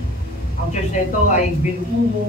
Ang church na ito ay binuo mo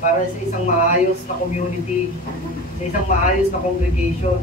para sa isang maayos na community, sa isang maayos na congregation.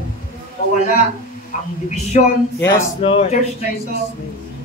O wala ang division Yes, sa Lord. church na ito.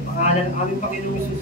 Pangalan ng aming Panginoong Jesus.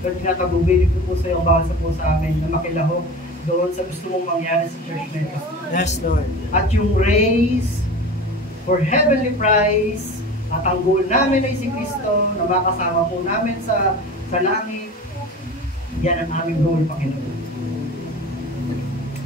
Lord, tinatagubilin ko po sa iyo, basa po sa amin na makilahok doon sa gusto mong mangyari sa church na ito. Yes, Lord. At yung race for heavenly prize, at ang goal namin ay si Kristo, na makasama po namin sa langit. Yan ang aming goal, Panginoon.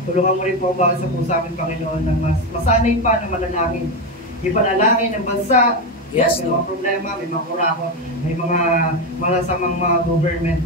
Tulungan mo rin po ang bawat po sa amin, Panginoon, na masanay pa na manalangin. Ipanalangin ng bansa. Yes, may Lord. mga problema, may mga kurakot, may mga malasamang mga government.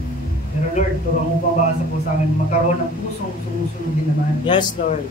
Pero Lord, tulungan mo po ang bawat po sa amin, magkaroon ng pusong sumusunod din naman. Yes, Lord.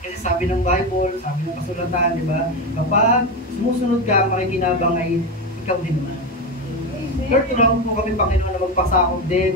Kasi sabi ng Bible, sabi ng kasulatan, di ba? Kapag sumusunod ka, makikinabang ay ikaw din naman. Lord, tulungan po kami, Panginoon, na magpasakop din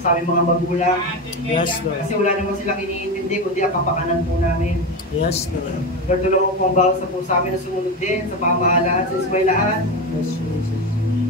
sa aming mga magulang. Yes, Lord. Kasi wala naman silang iniintindi, kundi ang kapakanan po namin. Yes, Lord. Lord, tulungan po ang bawat sa po sa amin na sumunod din sa pamahalaan, sa eskwelahan. Yes, Jesus.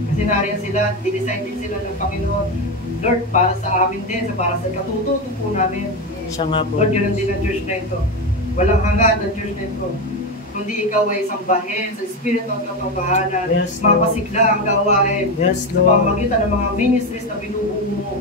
Kasi nariyan sila, dinesign din sila ng Panginoon. Lord, para sa amin din, para sa katututo po namin. Siya nga po. Lord, yun din ang church na ito. Walang hangad ang church na ito. Kundi ikaw ay sambahin sa espiritu at katotohanan. Yes, Lord. Mapasigla ang gawain. Yes, Sa Lord. pamamagitan ng mga ministries na binubuo mo.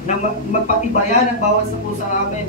Na magpatibayan ang bawat sa puso namin.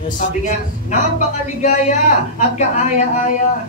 Yes, Sabi nga, napakaligaya at kaaya-aya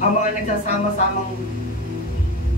ang mga nagsasama-samang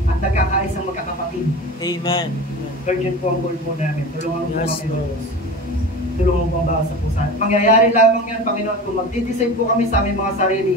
at nagkakaisang magkakapatid. Amen. Amen. Lord, yun po ang goal po namin. Tulungan mo po Yes, kami. Lord. Tulungan mo po ang bawat sa puso. Mangyayari lamang yan, Panginoon, kung magdi-decide po kami sa aming mga sarili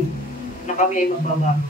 na kami ay magbabago.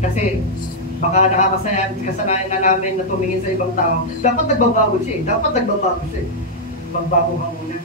Kasi baka nakakasanayan na namin na tumingin sa ibang tao. Dapat nagbabago siya eh. Dapat nagbabago siya eh. Magbago ka muna.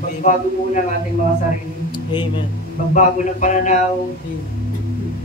Magbago muna ang ating mga sarili. Amen. Magbago ng pananaw. Amen.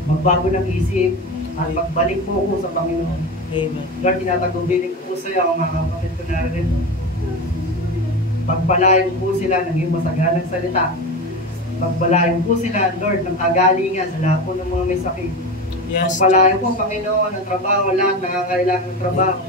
Magbago ng isip. At magbalik po ko sa Panginoon. Amen. Lord, tinatagubilin ko po sa iyo ang mga kapatid ko na rin. Pagpalayo po sila ng iyong masaganang salita. Pagpalayo po sila, Lord, ng kagalingan sa lahat po ng mga may sakit. Yes. Pagpalayo po, Panginoon, ang trabaho, lahat nangangailangan ng trabaho.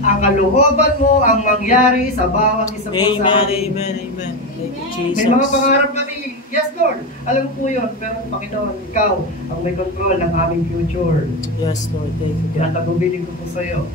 Ang kalooban mo ang mangyari sa bawat isa po sa Amen. amin. Amen. Amen. Thank you, Jesus. May mga pangarap kami. Yes, Lord. Alam ko po yun. Pero, Panginoon, ikaw ang may control ng aming future. Yes, Lord. Thank you, God. Tinatagubilin ko po sa iyo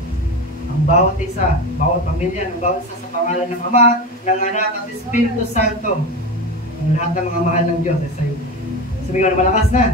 ang bawat isa, bawat pamilya, ang bawat isa sa pangalan ng Ama, ng Anak at Espiritu Santo. Ang lahat ng mga mahal ng Diyos ay sa'yo. Sumigaw na malakas na.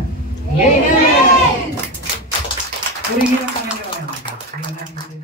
Amen! Purihin ang Panginoon. Purihin natin sa iyo.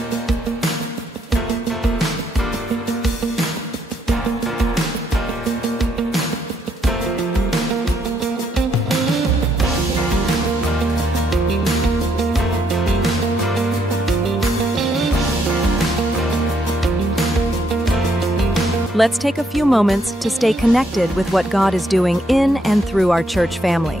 Let's take a few moments to stay connected with what God is doing in and through our church family.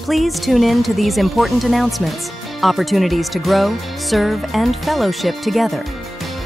Please tune in to these important announcements, opportunities to grow, serve, and fellowship together.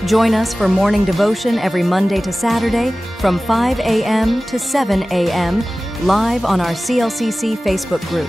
Join us for morning devotion every Monday to Saturday from 5 a.m. to 7 a.m. live on our CLCC Facebook group.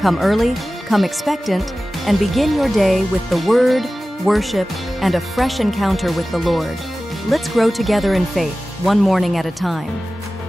Come early, come expectant, and begin your day with the Word, worship, and a fresh encounter with the Lord. Let's grow together in faith, one morning at a time.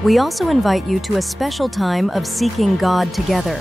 We also invite you to a special time of seeking God together.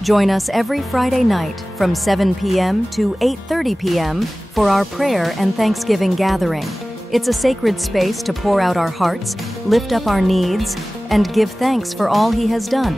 Join us every Friday night from 7 p.m. to 8:30 p.m. for our prayer and Thanksgiving gathering. It's a sacred space to pour out our hearts, lift up our needs, and give thanks for all He has done.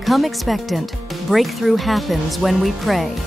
Come expectant, breakthrough happens when we pray.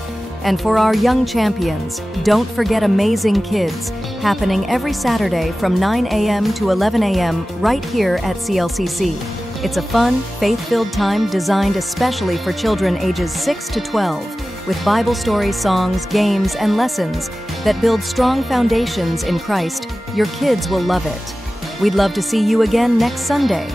And for our young champions, don't forget Amazing Kids, happening every Saturday from 9 a.m. to 11 a.m. right here at CLCC. It's a fun, faith-filled time designed especially for children ages 6 to 12, with Bible stories, songs, games, and lessons that build strong foundations in Christ. Your kids will love it. We'd love to see you again next Sunday.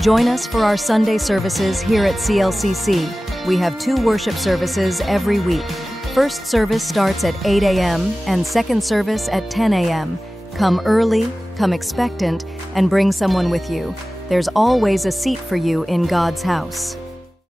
Join us for our Sunday services here at CLCC. We have 2 worship services every week. First service starts at 8 a.m. and second service at 10 a.m. Come early, come expectant, and bring someone with you. There's always a seat for you in God's house.